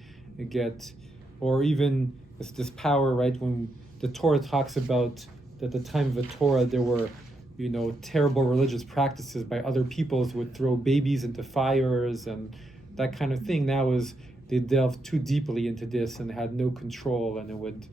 get, or even it's this power, right? When the Torah talks about that at the time of the Torah, there were, terrible religious practices by other peoples who would throw babies into fires and that kind of thing. Now is they delved too deeply into this and had no control, and it would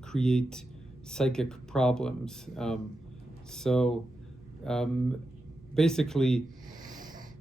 create psychic problems. Basically,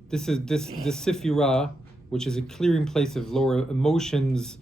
this Saphira, which is a clearing place of lower emotions,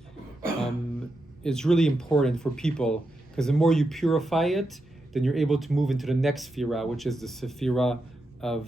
is really important for people, because the more you purify it, then you're able to move into the next Saphira, which is the Saphira of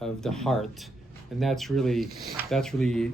the heart, and that's really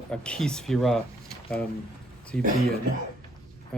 a key Saphira to be in. So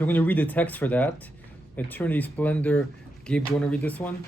I'm going to read the text for that. Eternity Splendor. Gabe, do you want to read this one?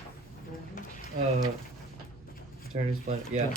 Eternity Splendor. Yeah.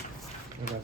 Okay.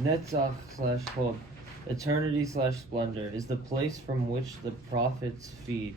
Netzach/Hod. Eternity/Splendor is the place from which the prophets feed,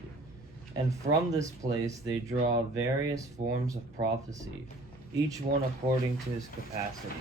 and from this place they draw various forms of prophecy, each one according to his capacity.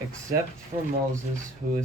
Except for Moses, who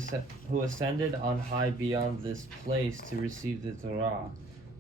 ascended on high beyond this place to receive the Torah,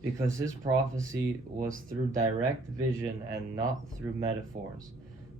because his prophecy was through direct vision and not through metaphors.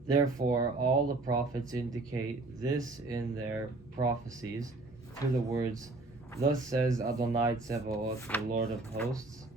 Therefore, all the prophets indicate this in their prophecies through the words, "Thus says Adonai Tzevaot, the Lord of hosts."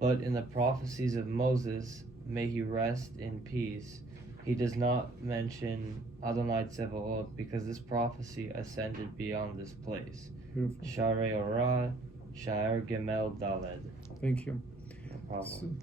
But in the prophecies of Moses, may he rest in peace, he does not mention Adonai Tzevaot, because this prophecy ascended beyond this place. Beautiful. Sharei Orah, Sha'ar Gemel Daled. Thank you. No problem.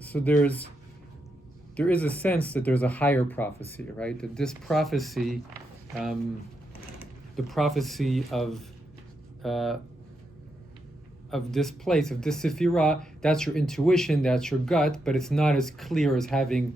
So there is a sense that there's a higher prophecy, right? That this prophecy, the prophecy of this place, of this Saphira, that's your intuition, that's your gut, but it's not as clear as having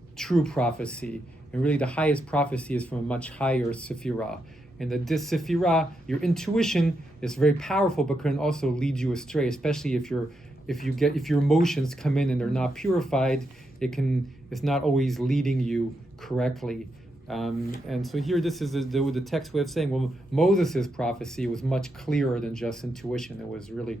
true prophecy. And really the highest prophecy is from a much higher Saphira. And that this Saphira, your intuition is very powerful, but can also lead you astray, especially if your emotions come in and they're not purified. It's not always leading you correctly. And so here, this is the text way of saying, well, Moses' prophecy was much clearer than just intuition. It was really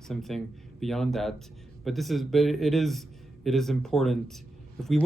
something beyond that. But it is important. If we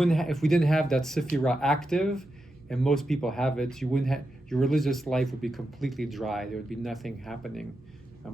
didn't have that Saphira active, and most people have it, your religious life would be completely dry. There would be nothing happening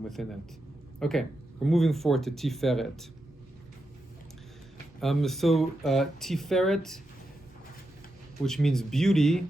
within it. Okay, we're moving forward to Tiferet. Tiferet, which means beauty,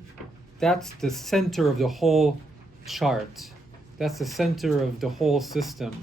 that's the center of the whole chart. That's the center of the whole system.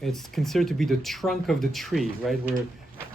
It's considered to be the trunk of the tree, right? Where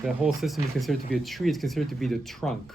the whole system is considered to be a tree, it's considered to be the trunk.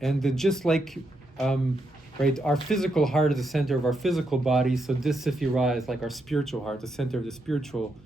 And just like, right, our physical heart is the center of our physical body, so this Saphira is like our spiritual heart, the center of the spiritual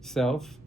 self.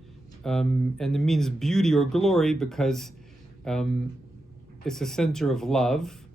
And it means beauty or glory because it's the center of love,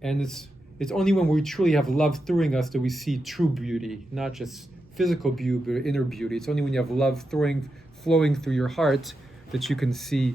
and it's only when we truly have love through us that we see true beauty, not just physical beauty, but inner beauty. It's only when you have love flowing through your heart that you can see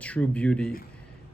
true beauty.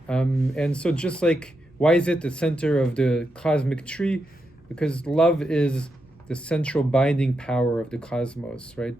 And so just like, why is it the center of the cosmic tree? Because love is the central binding power of the cosmos, right?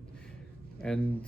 And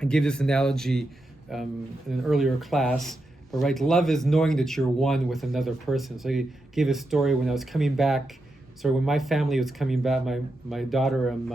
I gave this analogy in an earlier class, but right, love is knowing that you're one with another person. So I gave a story when I was coming back, when my family was coming back, my daughter and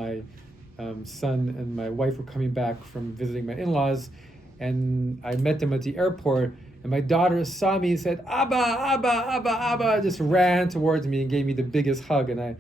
son and my wife were coming back from visiting my in-laws, and I met them at the airport, and my daughter saw me and said, Abba, Abba, Abba, Abba, just ran towards me and gave me the biggest hug. And I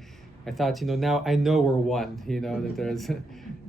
thought, now I know we're one, that there's,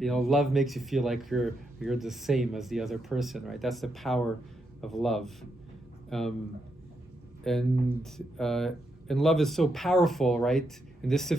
love makes you feel like you're the same as the other person, right? That's the power of love. And love is so powerful, right? And this,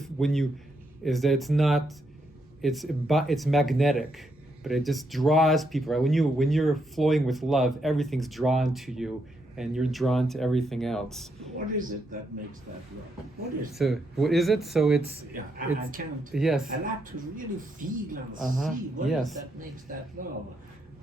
it's magnetic, but it just draws people, right? When you're flowing with love, everything's drawn to you, and you're drawn to everything else. What is it that makes that love? What is so it? What is it? So it's I can't. Yes. I like to really feel and see what yes. is that makes that love.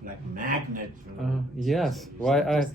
Like magnet. Yes.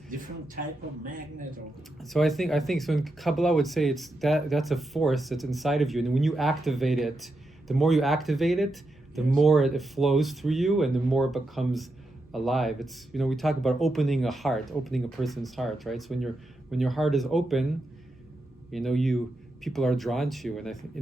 Different type of magnet. So I think so. In Kabbalah would say that's a force that's inside of you, and when you activate it, the more you activate it, the more it flows through you, and the more it becomes alive. It's we talk about opening a person's heart, right? So when your heart is open, people are drawn to you, and I think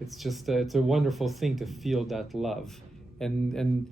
it's a wonderful thing to feel that love, and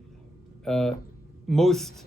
most,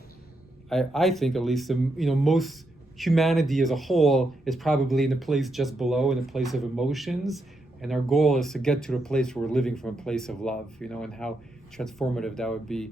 I think at least, most humanity as a whole is probably in a place just below, in a place of emotions, and our goal is to get to a place where we're living from a place of love, and how transformative that would be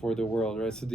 for the world, right? So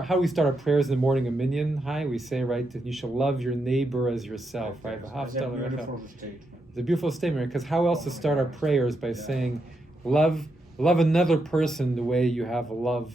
how we start our prayers in the morning of Minyan, we say, right, that you shall love your neighbor as yourself, right? It's a beautiful statement. It's a beautiful statement, because how else to start our prayers by saying, love another person the way you have a love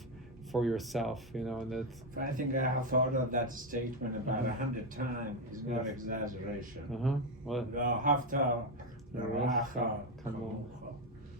for yourself, and that's. I think I have thought of that statement about 100 times. It's not exaggeration. What?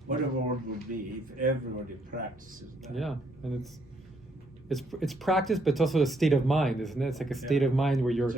What a word would be if everybody practices that. Yeah, and it's practice, but it's also a state of mind, isn't it? It's like a state of mind where you're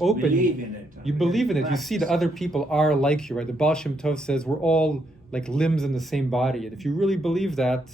open. Believe in it. You believe in it. You see that other people are like you, right? The Baal Shem Tov says we're all like limbs in the same body, and if you really believe that,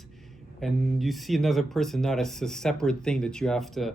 and you see another person not as a separate thing that you have to,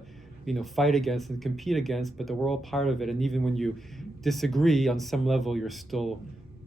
fight against and compete against, but that we're all part of it, and even when you disagree on some level, you're still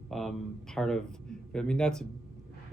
part of. I mean, that's an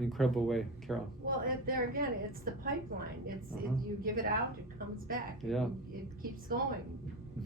incredible way, Carol. Well, there again, it's the pipeline. You give it out, it comes back. Yeah. It keeps going.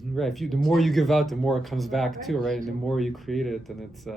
Right. The more you give out, the more it comes back too, right? And the more you create it, and it's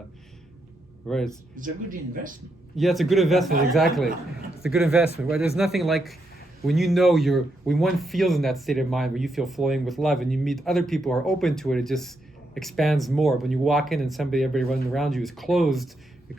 right. It's a good investment. Yeah, it's a good investment. Exactly. It's a good investment. Right? There's nothing like when when one feels in that state of mind where you feel flowing with love, and you meet other people who are open to it. It just expands more. When you walk in and everybody running around you is closed,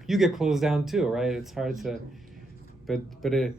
you get closed down too, right? It's hard to. But a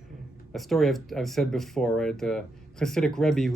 story I've said before, right? The Hasidic Rebbe,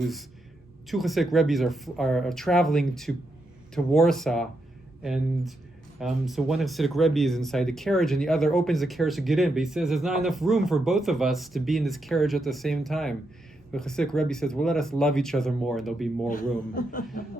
two Hasidic Rebbes are traveling to Warsaw, and so one Hasidic Rebbe is inside the carriage, and the other opens the carriage to get in, but he says there's not enough room for both of us to be in this carriage at the same time. The Hasidic Rebbe says, well, let us love each other more, and there'll be more room.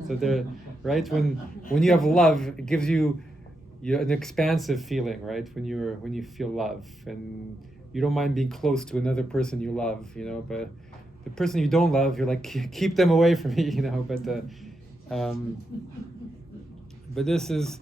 So right, when you have love, it gives you an expansive feeling, right? When you feel love, and you don't mind being close to another person you love, but the person you don't love, you're like, keep them away from me, but this is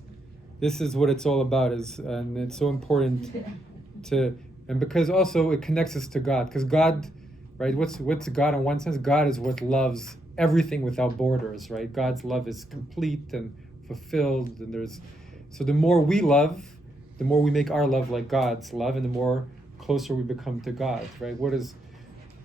what it's all about, and it's so important and because also it connects us to God, because God, right? What's God in one sense? God is what loves everything without borders, right? God's love is complete and fulfilled, and so the more we love, the more we make our love like God's love, and the more closer we become to God, right?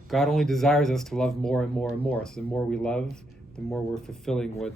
God only desires us to love more and more and more. So the more we love, the more we're fulfilling what.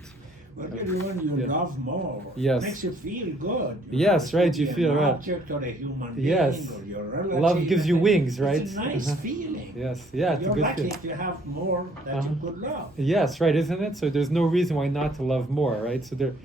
But when you love more, yes. It makes you feel good. Yes, right. You feel right. Object or a human being, yes. Or your relative. Love gives you wings, right? It's a nice feeling. Yes, yeah, it's You're a good lucky feeling. if you have more that you could love. Yes, right, isn't it? So there's no reason why not to love more, right? So they're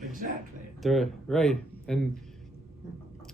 right, and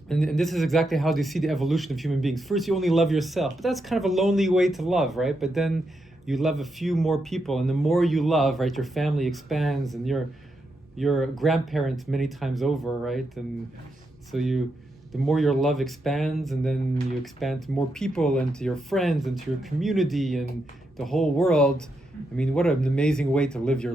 this is exactly how they see the evolution of human beings. First, you only love yourself, but that's kind of a lonely way to love, right? But then you love a few more people, and the more you love, right, your family expands, and you're a grandparent many times over, right? And so the more your love expands, and then you expand to more people and to your friends and to your community and the whole world. I mean, what an amazing way to live your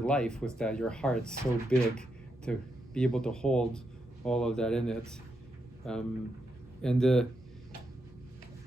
life with that. Your heart's so big to be able to hold all of that in it. And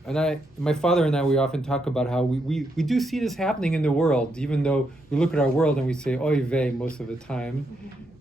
my father and I, we often talk about how we do see this happening in the world, even though we look at our world and we say oy vey most of the time.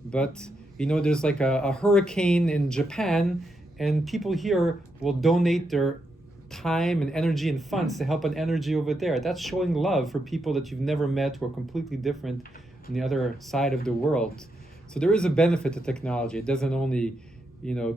But there's like a hurricane in Japan, and people here will donate their time and energy and funds to help an energy over there. That's showing love for people that you've never met who are completely different on the other side of the world. So there is a benefit to technology. It doesn't only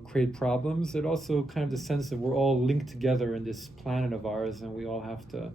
create problems. It also kind of the sense that we're all linked together in this planet of ours, and we all have to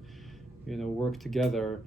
work together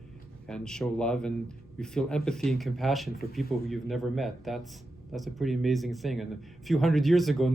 and show love, and we feel empathy and compassion for people who you've never met. That's a pretty amazing thing. And a few hundred years ago,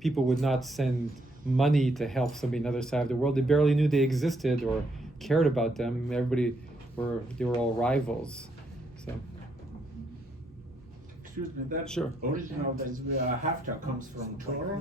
people would not send money to help somebody on the other side of the world. They barely knew they existed or cared about them. They were all rivals. So. Excuse me, that Sure. original Hafta comes from Torah?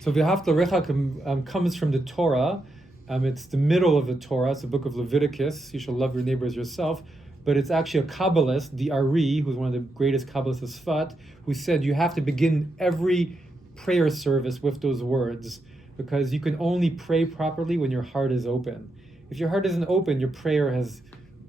So V'ahavta l'recha comes from the Torah. It's the middle of the Torah. It's the book of Leviticus. You shall love your neighbor as yourself. But it's actually a Kabbalist, the Ari, who's one of the greatest Kabbalists of Sfat, who said you have to begin every prayer service with those words, because you can only pray properly when your heart is open. If your heart isn't open, your prayer has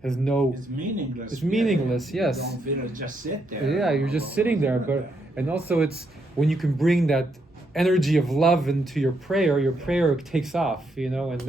no... It's meaningless. It's meaningless, yes. You don't feel it, just sit there. Yeah, you're just sitting there. And also it's when you can bring that energy of love into your prayer takes off, and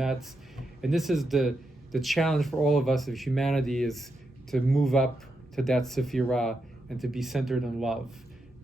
this is the challenge for all of us of humanity, is to move up to that Saphira and to be centered in love.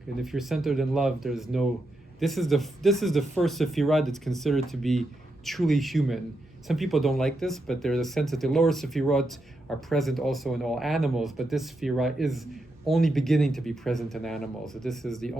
And if you're centered in love, this is the first Saphira that's considered to be truly human. Some people don't like this, but there's a sense that the lower Sefirot are present also in all animals, but this Saphira is only beginning to be present in animals. So this is the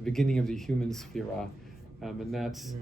beginning of the human Saphira. And that's,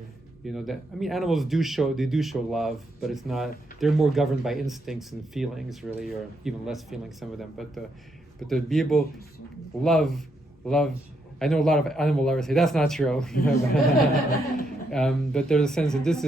animals do show love, but it's not, they're more governed by instincts and feelings, really, or even less feelings, some of them. But to be able love, I know a lot of animal lovers say that's not true. But there's a sense that this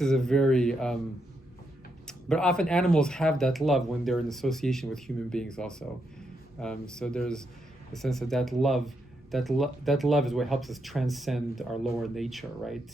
is a very, but often animals have that love when they're in association with human beings also. So there's a sense that love is what helps us transcend our lower nature, right?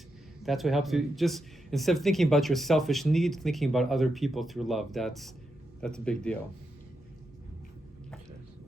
That's what helps you, just instead of thinking about your selfish needs, thinking about other people through love. That's a big deal.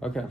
Okay.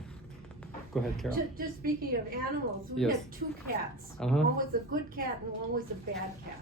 Go ahead, Carol. Just speaking of animals, we Yes. had two cats. Uh-huh. One was a good cat and one was a bad cat.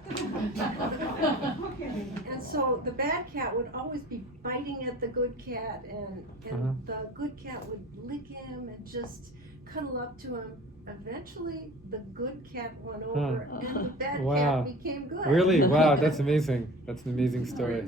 And so the bad cat would always be biting at the good cat, and Uh-huh. the good cat would lick him and just cuddle up to him. Eventually, the good cat won over, and the bad Wow. cat became good. Really? Wow, that's amazing. That's an amazing story.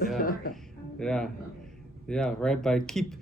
Yeah. Right. By keep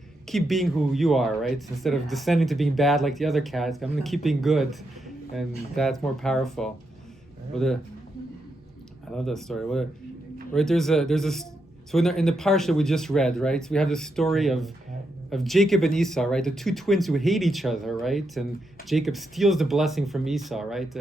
being who you are, right? Instead of descending to being bad like the other cats, I'm going to keep being good, and that's more powerful. I love that story. Right? There's a so in the parsha we just read, right? So we have this story of Jacob and Esau, right? The two twins who hate each other, right? And Jacob steals the blessing from Esau, right?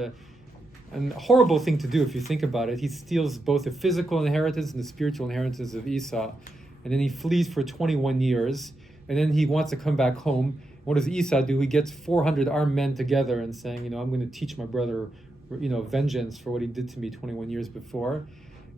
And a horrible thing to do if you think about it. He steals both the physical inheritance and the spiritual inheritance of Esau, and then he flees for 21 years. And then he wants to come back home. What does Esau do? He gets 400 armed men together and saying, I'm going to teach my brother, vengeance for what he did to me 21 years before.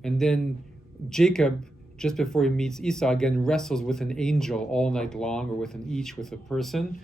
And then Jacob, just before he meets Esau again, wrestles with an angel all night long, or with a person.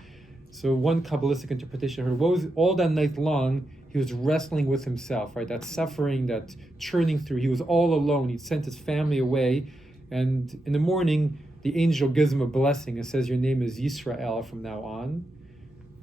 So one Kabbalistic interpretation heard, all that night long, he was wrestling with himself, right? That suffering, that churning through. He was all alone. He sent his family away. And in the morning, the angel gives him a blessing and says, your name is Yisrael from now on,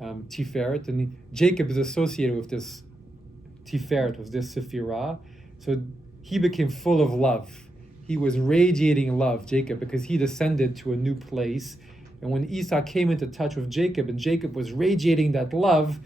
Tiferet. And Jacob is associated with this Tiferet, with this Saphira. So he became full of love. He was radiating love, Jacob, because he descended to a new place. And when Esau came into touch with Jacob, and Jacob was radiating that love,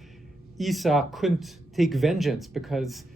Esau couldn't take vengeance because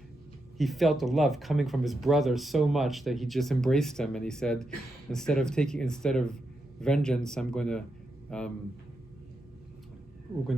he felt the love coming from his brother so much that he just embraced him, and he said, instead of vengeance, we're going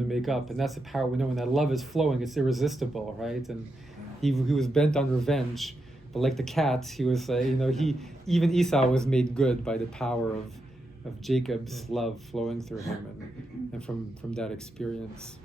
to make up. And that's the power. We know when that love is flowing, it's irresistible, right? And he was bent on revenge, but like the cat, he was, even Esau was made good by the power of Jacob's love flowing through him, and from that experience.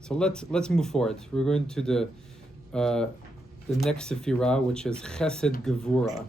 So let's move forward. We're going to the the next Saphira, which is Chesed Gevura,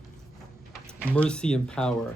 mercy and power.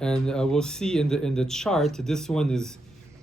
And we'll see in the chart, this one is,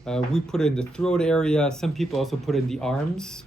we put it in the throat area. Some people also put it in the arms,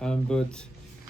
but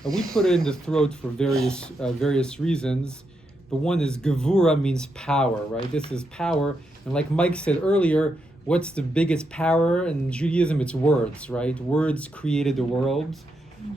we put it in the throat for various reasons. But one is Gevura means power, right? This is power. And like Mike said earlier, what's the biggest power in Judaism? It's words, right? Words created the world,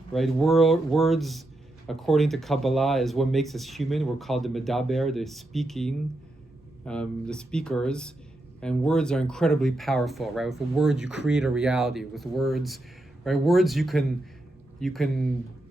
right? Words, according to Kabbalah, is what makes us human. We're called the medaber, the speakers. And words are incredibly powerful, right? With a word, you create a reality. With words, right? Words, you can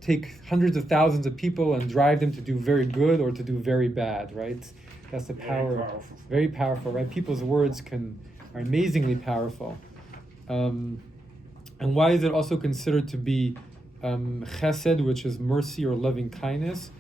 take hundreds of thousands of people and drive them to do very good or to do very bad, right? That's the power. Very powerful, right? People's words are amazingly powerful. And why is it also considered to be chesed, which is mercy or loving kindness?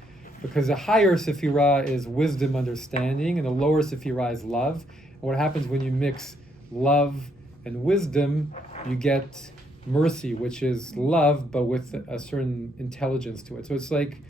Because the higher Saphira is wisdom, understanding, and the lower Saphira is love. And what happens when you mix love and wisdom, you get mercy, which is love, but with a certain intelligence to it. So it's like,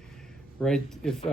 right, if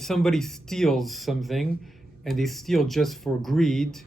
somebody steals something and they steal just for greed,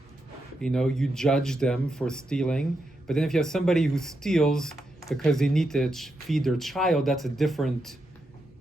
you judge them for stealing. But then if you have somebody who steals because they need to feed their child, that's a different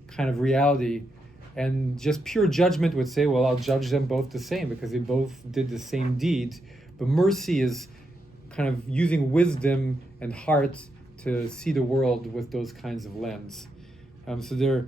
kind of reality. And just pure judgment would say, well, I'll judge them both the same because they both did the same deed. But mercy is kind of using wisdom and heart to see the world with those kinds of lens. So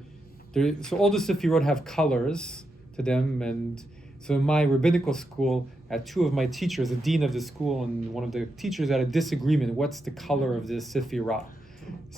all the Sefirot have colors to them, and so in my rabbinical school, two of my teachers, the dean of the school and one of the teachers, had a disagreement. What's the color of this Sefirah?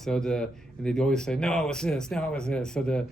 And they'd always say, no, it's this, no, it's this. So the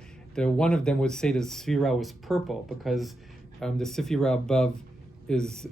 one of them would say the Sefirah was purple because the Sefirah above is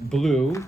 blue,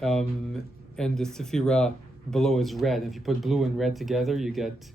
and the Saphira below is red. If you put blue and red together, you get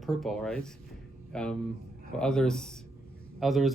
purple, right? Others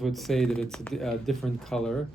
would say that it's a different color,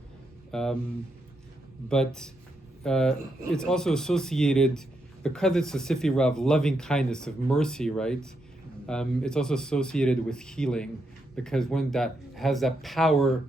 but it's also associated, because it's a Saphira of loving kindness, of mercy, right? It's also associated with healing, because when that has that power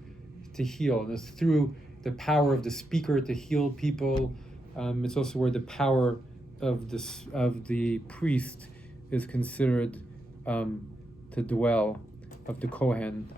to heal, and it's through the power of the speaker to heal people. It's also where the power of the priest is considered to dwell, of the Kohen,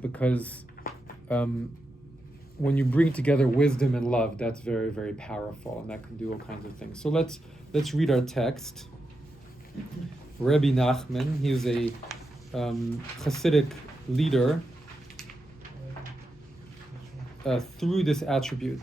because when you bring together wisdom and love, that's very, very powerful, and that can do all kinds of things. So let's read our text. Rabbi Nachman, he was a Hasidic leader. Through this attribute.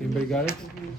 Anybody got it? Through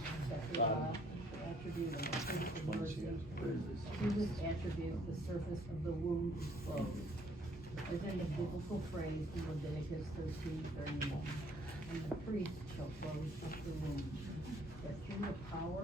this attribute, the surface of the womb is closed. As in the biblical phrase in Leviticus 13:31, and the priest shall close up the womb. But through the power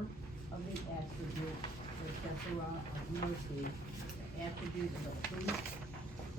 of the attribute, the Sephirah of mercy, the attribute of the priest,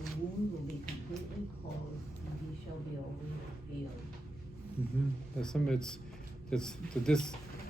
the womb will be completely closed, and he shall be revealed.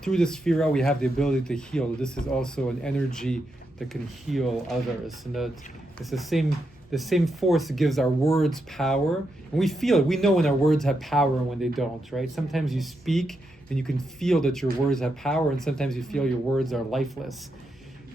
Through this Sephirah we have the ability to heal. This is also an energy that can heal others, and that it's the same force that gives our words power. And we feel it. We know when our words have power and when they don't, right? Sometimes you speak and you can feel that your words have power, and sometimes you feel your words are lifeless.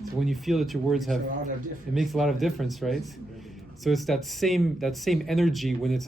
So when you feel that your words have, it makes a lot of difference, right? So it's that same energy when it's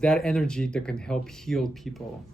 that energy that can help heal people,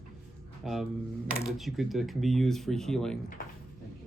and that can be used for healing,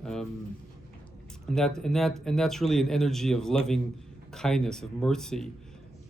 and that's really an energy of loving kindness, of mercy.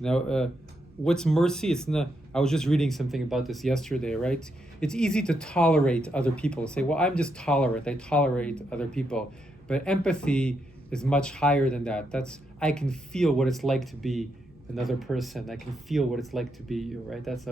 Now, what's mercy? It's not. I was just reading something about this yesterday, right? It's easy to tolerate other people. Say, well, I'm just tolerant. I tolerate other people, but empathy is much higher than that. I can feel what it's like to be another person. I can feel what it's like to be you, right? That's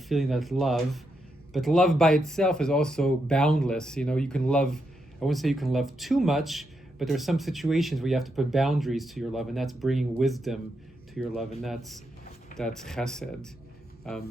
feeling that love. But love by itself is also boundless. You can love, I wouldn't say you can love too much, but there's some situations where you have to put boundaries to your love, and that's bringing wisdom to your love, and that's chesed.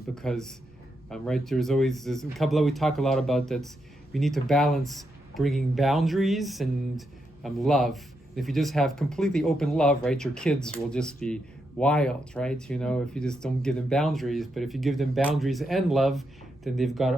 Because, right, there's always this, in Kabbalah we talk a lot about that we need to balance bringing boundaries and love. If you just have completely open love, right, your kids will just be wild, right? You know, if you just don't give them boundaries. But if you give them boundaries and love, then they've got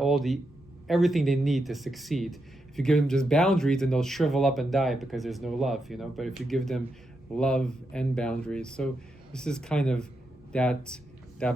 everything they need to succeed. If you give them just boundaries, then they'll shrivel up and die because there's no love, you know. But if you give them love and boundaries, so this is kind of that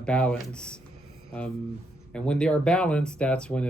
balance. And when they are balanced, that's when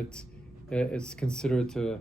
it's considered to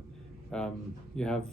you have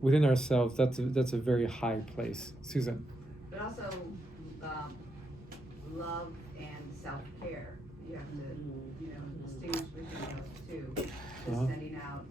within ourselves. That's a very high place, Susan. But also, love and self-care. You have to, distinguish between those two. Just sending out,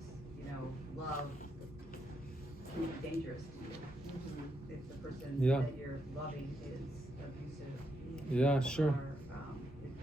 love can be dangerous to you if the person that you're loving is abusive. Yeah, sure. Or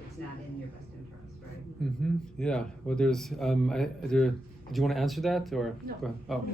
it's not in your best interest, right? Mm-hmm. Yeah. Well, there's. Do you want to answer that or? No. Oh,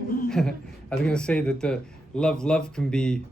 I was going to say that the love can be,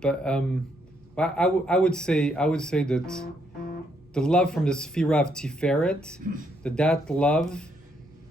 but I would say that the love from the Saphira of Tiferet, that love,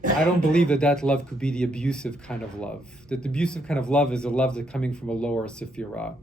I don't believe that love could be the abusive kind of love. That the abusive kind of love is a love that's coming from a lower Saphira.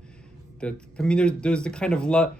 There's the kind of love.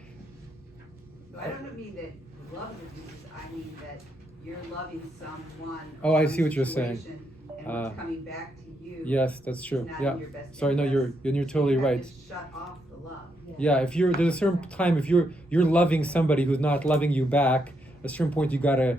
So I don't mean that love is abusive. I mean that you're loving someone. Oh, I see what you're saying. And what's coming back to you. Yes, that's true. Not Yeah. in your best Sorry, no, interest. you're totally You have right. to shut off the love. Yeah, if there's a certain time if you're loving somebody who's not loving you back, at a certain point you gotta,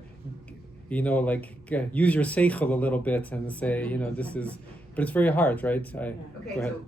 use your seichel a little bit and say, this is, but it's very hard, right? Okay, go ahead. so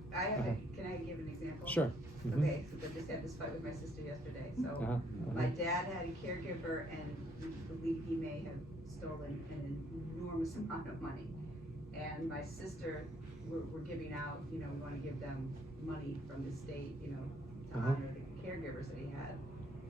can I give an example? Sure. Mm-hmm. Okay, so I just had this fight with my sister yesterday. So my dad had a caregiver, and we believe he may have stolen an enormous amount of money. And my sister, we're giving out, we want to give them money from the state, to honor the caregivers that he had.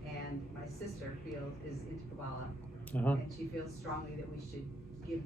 And my sister is into Kabbalah, and she feels strongly that we should give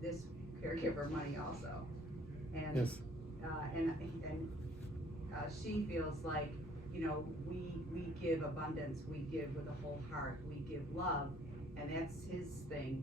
this caregiver money also. And yes. She feels like, we give abundance, we give with a whole heart, we give love, and that's his thing,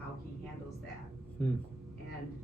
how he handles that. And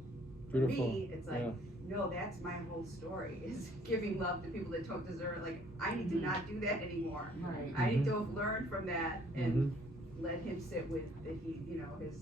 for Beautiful. me, it's like, no, that's my whole story, is giving love to people that don't deserve it. Like, I need to not do that anymore. Right. I need to have learned from that and let him sit with that he, his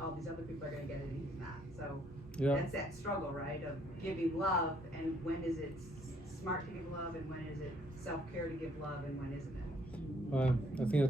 all these other people are going to get it and he's not. So that's that struggle, right, of giving love, and when is it smart to give love, and when is it self-care to give love, and when isn't it? I think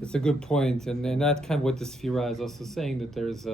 it's a good point, and that kind of what the Saphira is also saying, that there's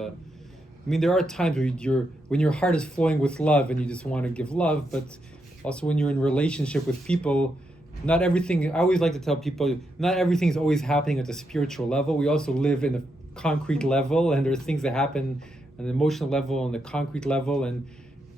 there are times where when your heart is flowing with love and you just want to give love, but also when you're in relationship with people, not everything, I always like to tell people, not everything is always happening at the spiritual level. We also live in a concrete level, and there's things that happen on the emotional level, on the concrete level, and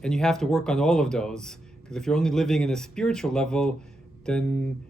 you have to work on all of those. Because if you're only living in a spiritual level, then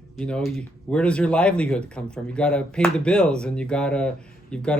where does your livelihood come from? You gotta pay the bills, and you've gotta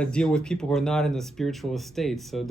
deal with people who are not in the spiritual estate. So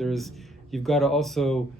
you've gotta also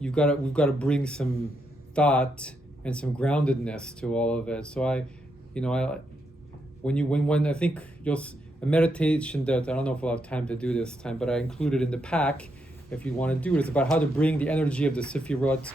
we've gotta bring some thought and some groundedness to all of it. So when I think a meditation that I don't know if we'll have time to do this time, but I included in the pack if you want to do it. It's about how to bring the energy of the Sefirot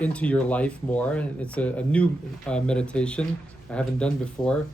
into your life more. And it's a new meditation I haven't done before,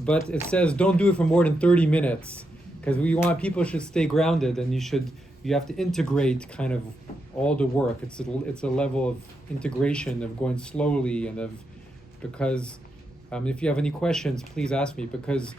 but it says don't do it for more than 30 minutes because people should stay grounded, and you have to integrate kind of all the work. It's a level of integration, of going slowly, and because if you have any questions, please ask me, because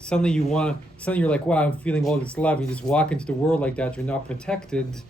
suddenly you're like, wow, I'm feeling all this love. You just walk into the world like that, you're not protected,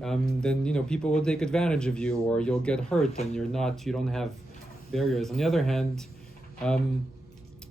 then people will take advantage of you, or you'll get hurt, and you don't have barriers. On the other hand,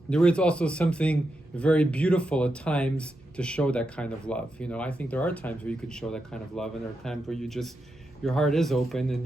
there is also something very beautiful at times to show that kind of love. I think there are times where you could show that kind of love, and there are times where your heart is open, and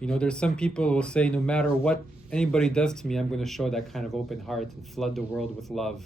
there's some people who will say, no matter what anybody does to me, I'm going to show that kind of open heart and flood the world with love.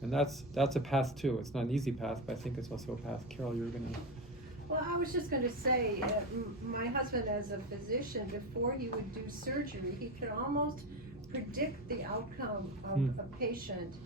And that's a path too. It's not an easy path, but I think it's also a path. Carol, you're going to... Well, I was just going to say, my husband as a physician, before he would do surgery, he could almost predict the outcome of a patient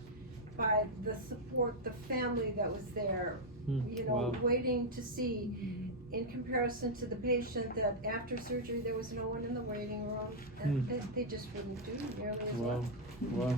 by the support, the family that was there You know, Wow. waiting to see, in comparison to the patient that after surgery there was no one in the waiting room, and they just wouldn't do nearly as well. Wow.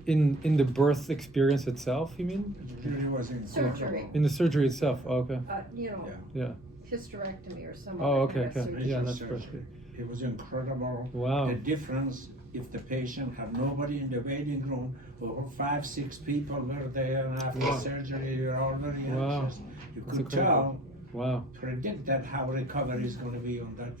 In the birth experience itself, you mean? Really was Surgery. In the surgery itself. Oh, okay. You know, Yeah. hysterectomy or some Oh, other kind okay. of surgery. Yeah, that's surgery. perfect. It was incredible. Wow. The difference if the patient had nobody in the waiting room, or 5-6 people were there, and after Wow. surgery you're already Wow. anxious. You That's could incredible. Wow. predict that how recovery is going to be on that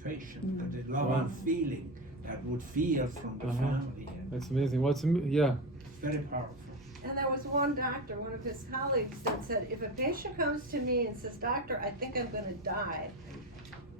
patient, the love Wow. and feeling that would feel from the family. That's amazing. Yeah. Very powerful. And there was one doctor, one of his colleagues, that said, if a patient comes to me and says, "Doctor, I think I'm gonna die,"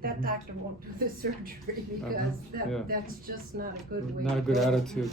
that doctor won't do the surgery because Yeah. that's just not a good way Not a to good go. attitude.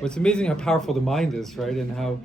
But it's amazing how powerful the mind is, right? And how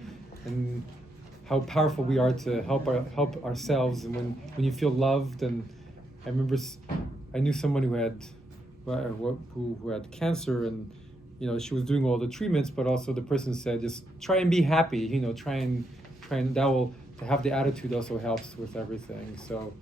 powerful we are to help ourselves. And when you feel loved, and I remember I knew someone who had cancer, and she was doing all the treatments, but also the person said, just try and be happy. Try and that will, to have the attitude also helps with everything. So.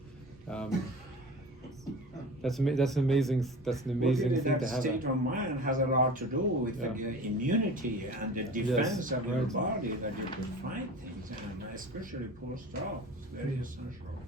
That's an amazing Really, thing to that have. state of mind has a lot to do with the immunity and the defense of your body, that you could fight things, and especially post-op. It's very essential.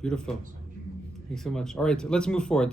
Beautiful. Thanks so much. All right, let's move forward.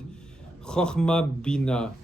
Chochma Bina.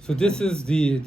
So this is the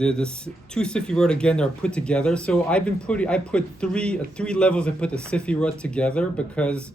two Sefirot again are put together. So I put three levels. I put the Sefirot together because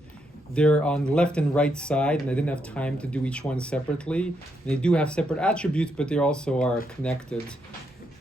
they're on left and right side, and I didn't have time to do each one separately. And they do have separate attributes, but they also are connected.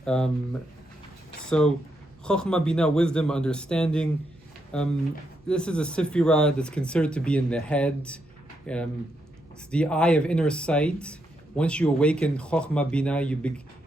So Chochma, Bina, wisdom, understanding. This is a Sefirah that's considered to be in the head. It's the eye of inner sight. Once you awaken Chochma, Bina,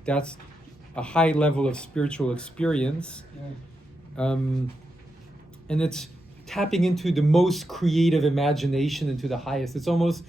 that's a high level of spiritual experience. And it's tapping into the most creative imagination, into the highest. It's almost,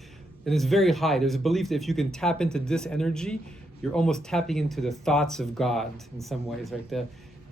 and it's very high. There's a belief that if you can tap into this energy, you're almost tapping into the thoughts of God in some ways, right?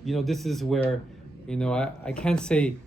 This is where, I can't say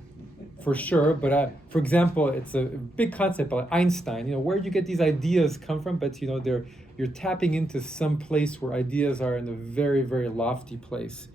for sure, but for example, it's a big concept like Einstein. Where do you get these ideas come from? But you're tapping into some place where ideas are in a very, very lofty place,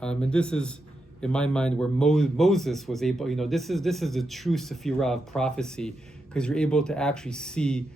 and this is, in my mind, where Moses was able. This is the true Saphira of prophecy, because you're able to actually see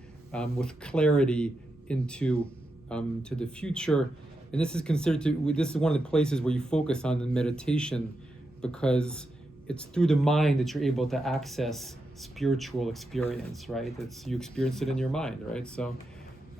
with clarity into to the future, and this is this is one of the places where you focus on in meditation, because it's through the mind that you're able to access spiritual experience, right? You experience it in your mind, right? So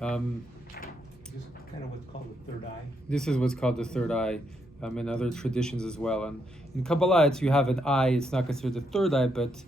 this is kind of what's called the third eye. This is what's called the third eye, in other traditions as well. And in Kabbalah, you have an eye. It's not considered the third eye, but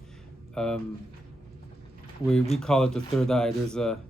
we call it the third eye. There's a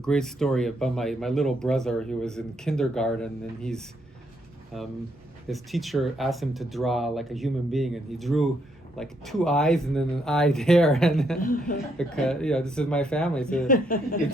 great story about my little brother. He was in kindergarten, and his teacher asked him to draw like a human being, and he drew like two eyes and then an eye there, and because this is my family. So the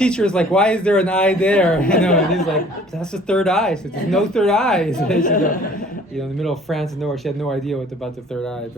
teacher is like, why is there an eye there? And he's like, that's the third eye. So there's no third eye. So in the middle of France and nowhere, she had no idea about the third eye.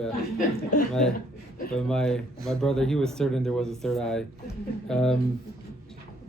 But my brother, he was certain there was a third eye.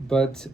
But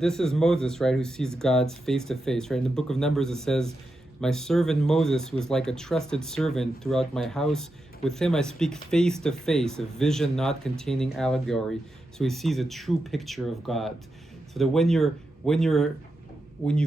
this is Moses, right, who sees God's face to face, right? In the book of Numbers, it says, my servant Moses was like a trusted servant throughout my house. With him I speak face to face, a vision not containing allegory. So he sees a true picture of God. So that when you've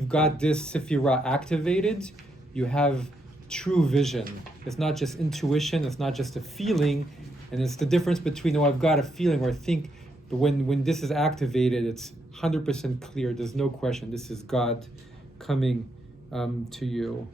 got this Sefirah activated, you have true vision. It's not just intuition, it's not just a feeling, and it's the difference between, I've got a feeling or I think. But when this is activated, it's 100% clear. There's no question. This is God coming to you.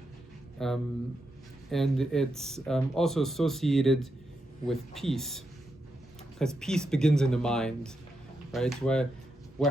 And it's also associated with peace, because peace begins in the mind, right? Where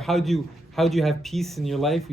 how do you have peace in your life?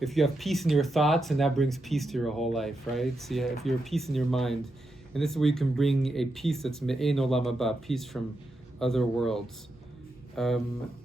If you have peace in your thoughts, and that brings peace to your whole life, right? So if you have peace in your mind, and this is where you can bring a peace that's me'ein olam haba, peace from other worlds.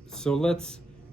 So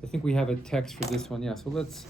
I think we have a text for this one. Yeah, so let's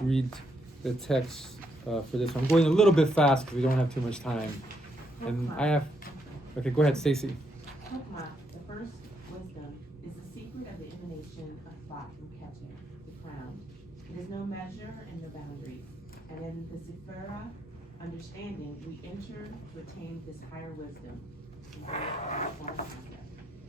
read the text. for this. I'm going a little bit fast because we don't have too much time. And I have. Okay, go ahead, Stacy. Chokmah, the first wisdom, is the secret of the emanation of thought from Keter, the crown. It has no measure and no boundaries. And in the Saphira, understanding, we enter to attain this higher wisdom,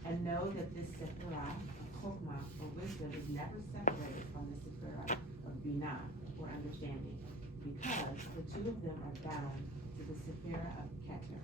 and know that this Saphira of Chokmah, or wisdom, is never separated from the Saphira of Binah, or understanding, because the two of them are bound to the Saphira of Keter,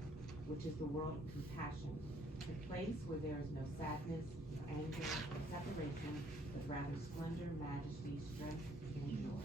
which is the world of compassion, the place where there is no sadness, no anger, no separation, but rather splendor, majesty, strength, and joy.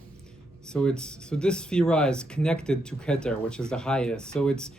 So this Sefirah is connected to Keter, which is the highest. So it's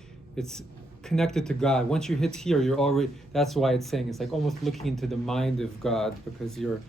connected to God. Once you hit here, you're already. That's why it's saying it's like almost looking into the mind of God, because you're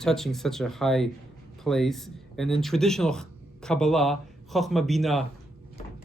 touching such a high place. And in traditional Kabbalah, Chokhmah Bina,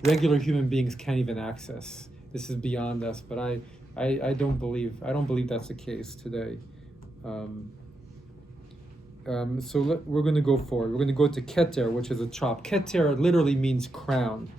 regular human beings can't even access. This is beyond us. But I don't believe that's the case today. So we're going to go forward. We're going to go to Keter, which is a chop. Keter literally means crown.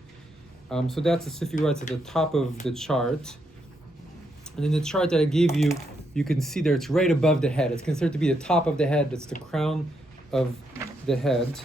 So that's the Sefirot at the top of the chart. And in the chart that I gave you, you can see there it's right above the head. It's considered to be the top of the head. It's the crown of the head.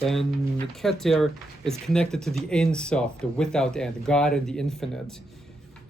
And Keter is connected to the Ein Sof, the without end, God and the infinite.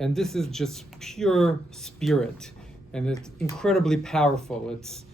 And this is just pure spirit. And it's incredibly powerful. It's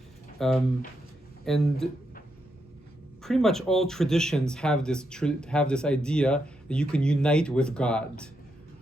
and pretty much all traditions have this idea that you can unite with God,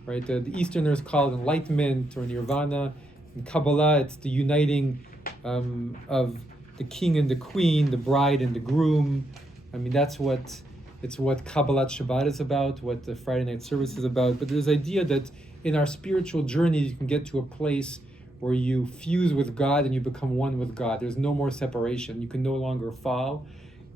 right? The Easterners call it enlightenment or nirvana. In Kabbalah, it's the uniting of the king and the queen, the bride and the groom. I mean, it's what Kabbalah Shabbat is about, what the Friday night service is about. But there's the idea that in our spiritual journey, you can get to a place where you fuse with God and you become one with God. There's no more separation. You can no longer fall.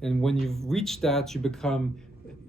And when you've reached that,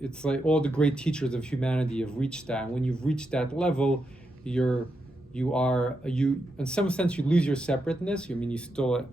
it's like all the great teachers of humanity have reached that. And when you've reached that level, you in some sense, you lose your separateness. You still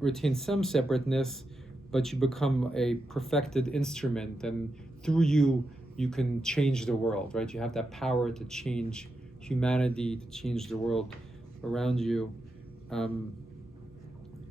retain some separateness, but you become a perfected instrument. And through you can change the world, right? You have that power to change humanity, to change the world around you.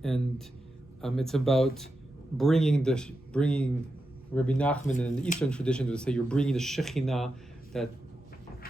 It's about bringing Rabbi Nachman in the Eastern tradition would say you're bringing the Shekhinah, that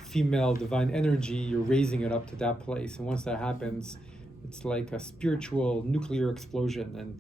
female divine energy, you're raising it up to that place. And once that happens, it's like a spiritual nuclear explosion, and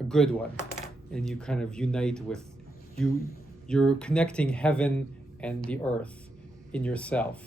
a good one. And you kind of unite with, you're connecting heaven and the earth in yourself.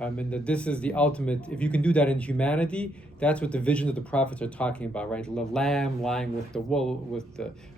And that this is the ultimate, if you can do that in humanity, that's what the vision of the prophets are talking about, right? The lamb lying with the wool,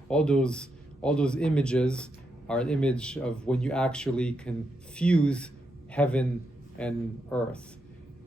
all those images are an image of when you actually can fuse heaven and earth.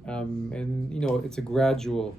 It's a gradual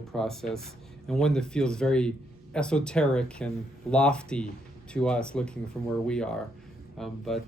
process, and one that feels very esoteric and lofty to us looking from where we are. But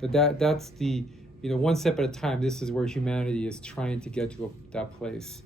that's the, one step at a time. This is where humanity is trying to get to that place.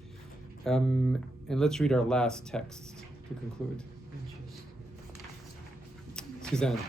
And let's read our last text to conclude. Suzanne.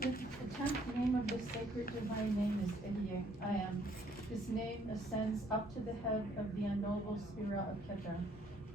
The 10th name of the sacred divine name is Ehyeh, I am. This name ascends up to the head of the unknowable Sefirah of Keter,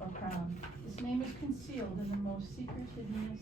or crown. This name is concealed in the most secret hiddenness,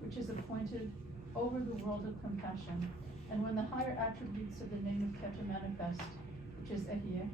which is appointed over the world of compassion. And when the higher attributes of the name of Keter manifest, which is Ehyeh,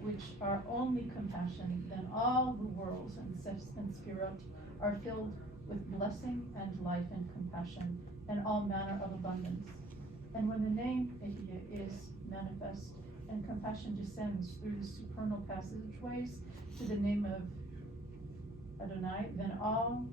which are only compassion, then all the worlds and Sefirot are filled with blessing and life and compassion and all manner of abundance. And when the name Ehyeh is manifest and compassion descends through the supernal passageways to the name of Adonai, then all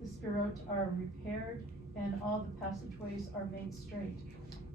the Sefirot are repaired and all the passageways are made straight.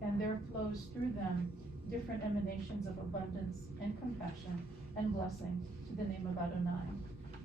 And there flows through them different emanations of abundance and compassion and blessing to the name of Adonai.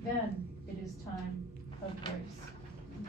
Then it is time of grace.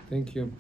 Thank you.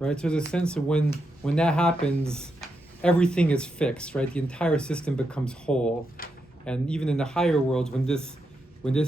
Right, so there's a sense of when that happens, everything is fixed, right? The entire system becomes whole. And even in the higher worlds, when this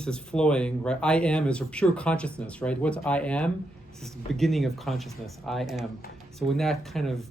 is flowing, right? I am is a pure consciousness, right? What's I am? This is the beginning of consciousness. I am. So when that kind of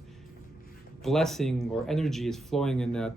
blessing or energy is flowing in that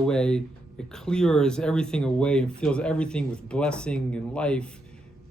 way, it clears everything away and fills everything with blessing and life,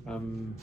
and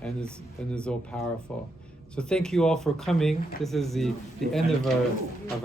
is all powerful. So thank you all for coming. This is the end of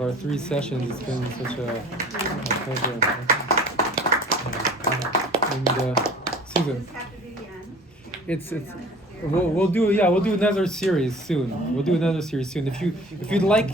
our 3 sessions. It's been such a pleasure. And Susan, Does this have to be the end? it's we'll do another series soon. We'll do another series soon. If you'd like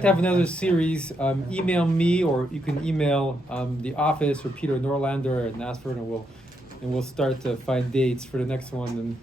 to have another series, email me, or you can email the office or Peter Norlander and ask for it, and we'll start to find dates for the next one. And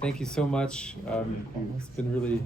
thank you so much. It's been really,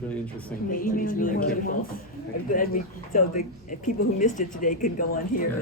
really interesting. The email you more than once. I'm glad so the people who missed it today can go on here.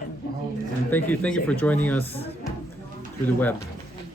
And thank you for joining us through the web.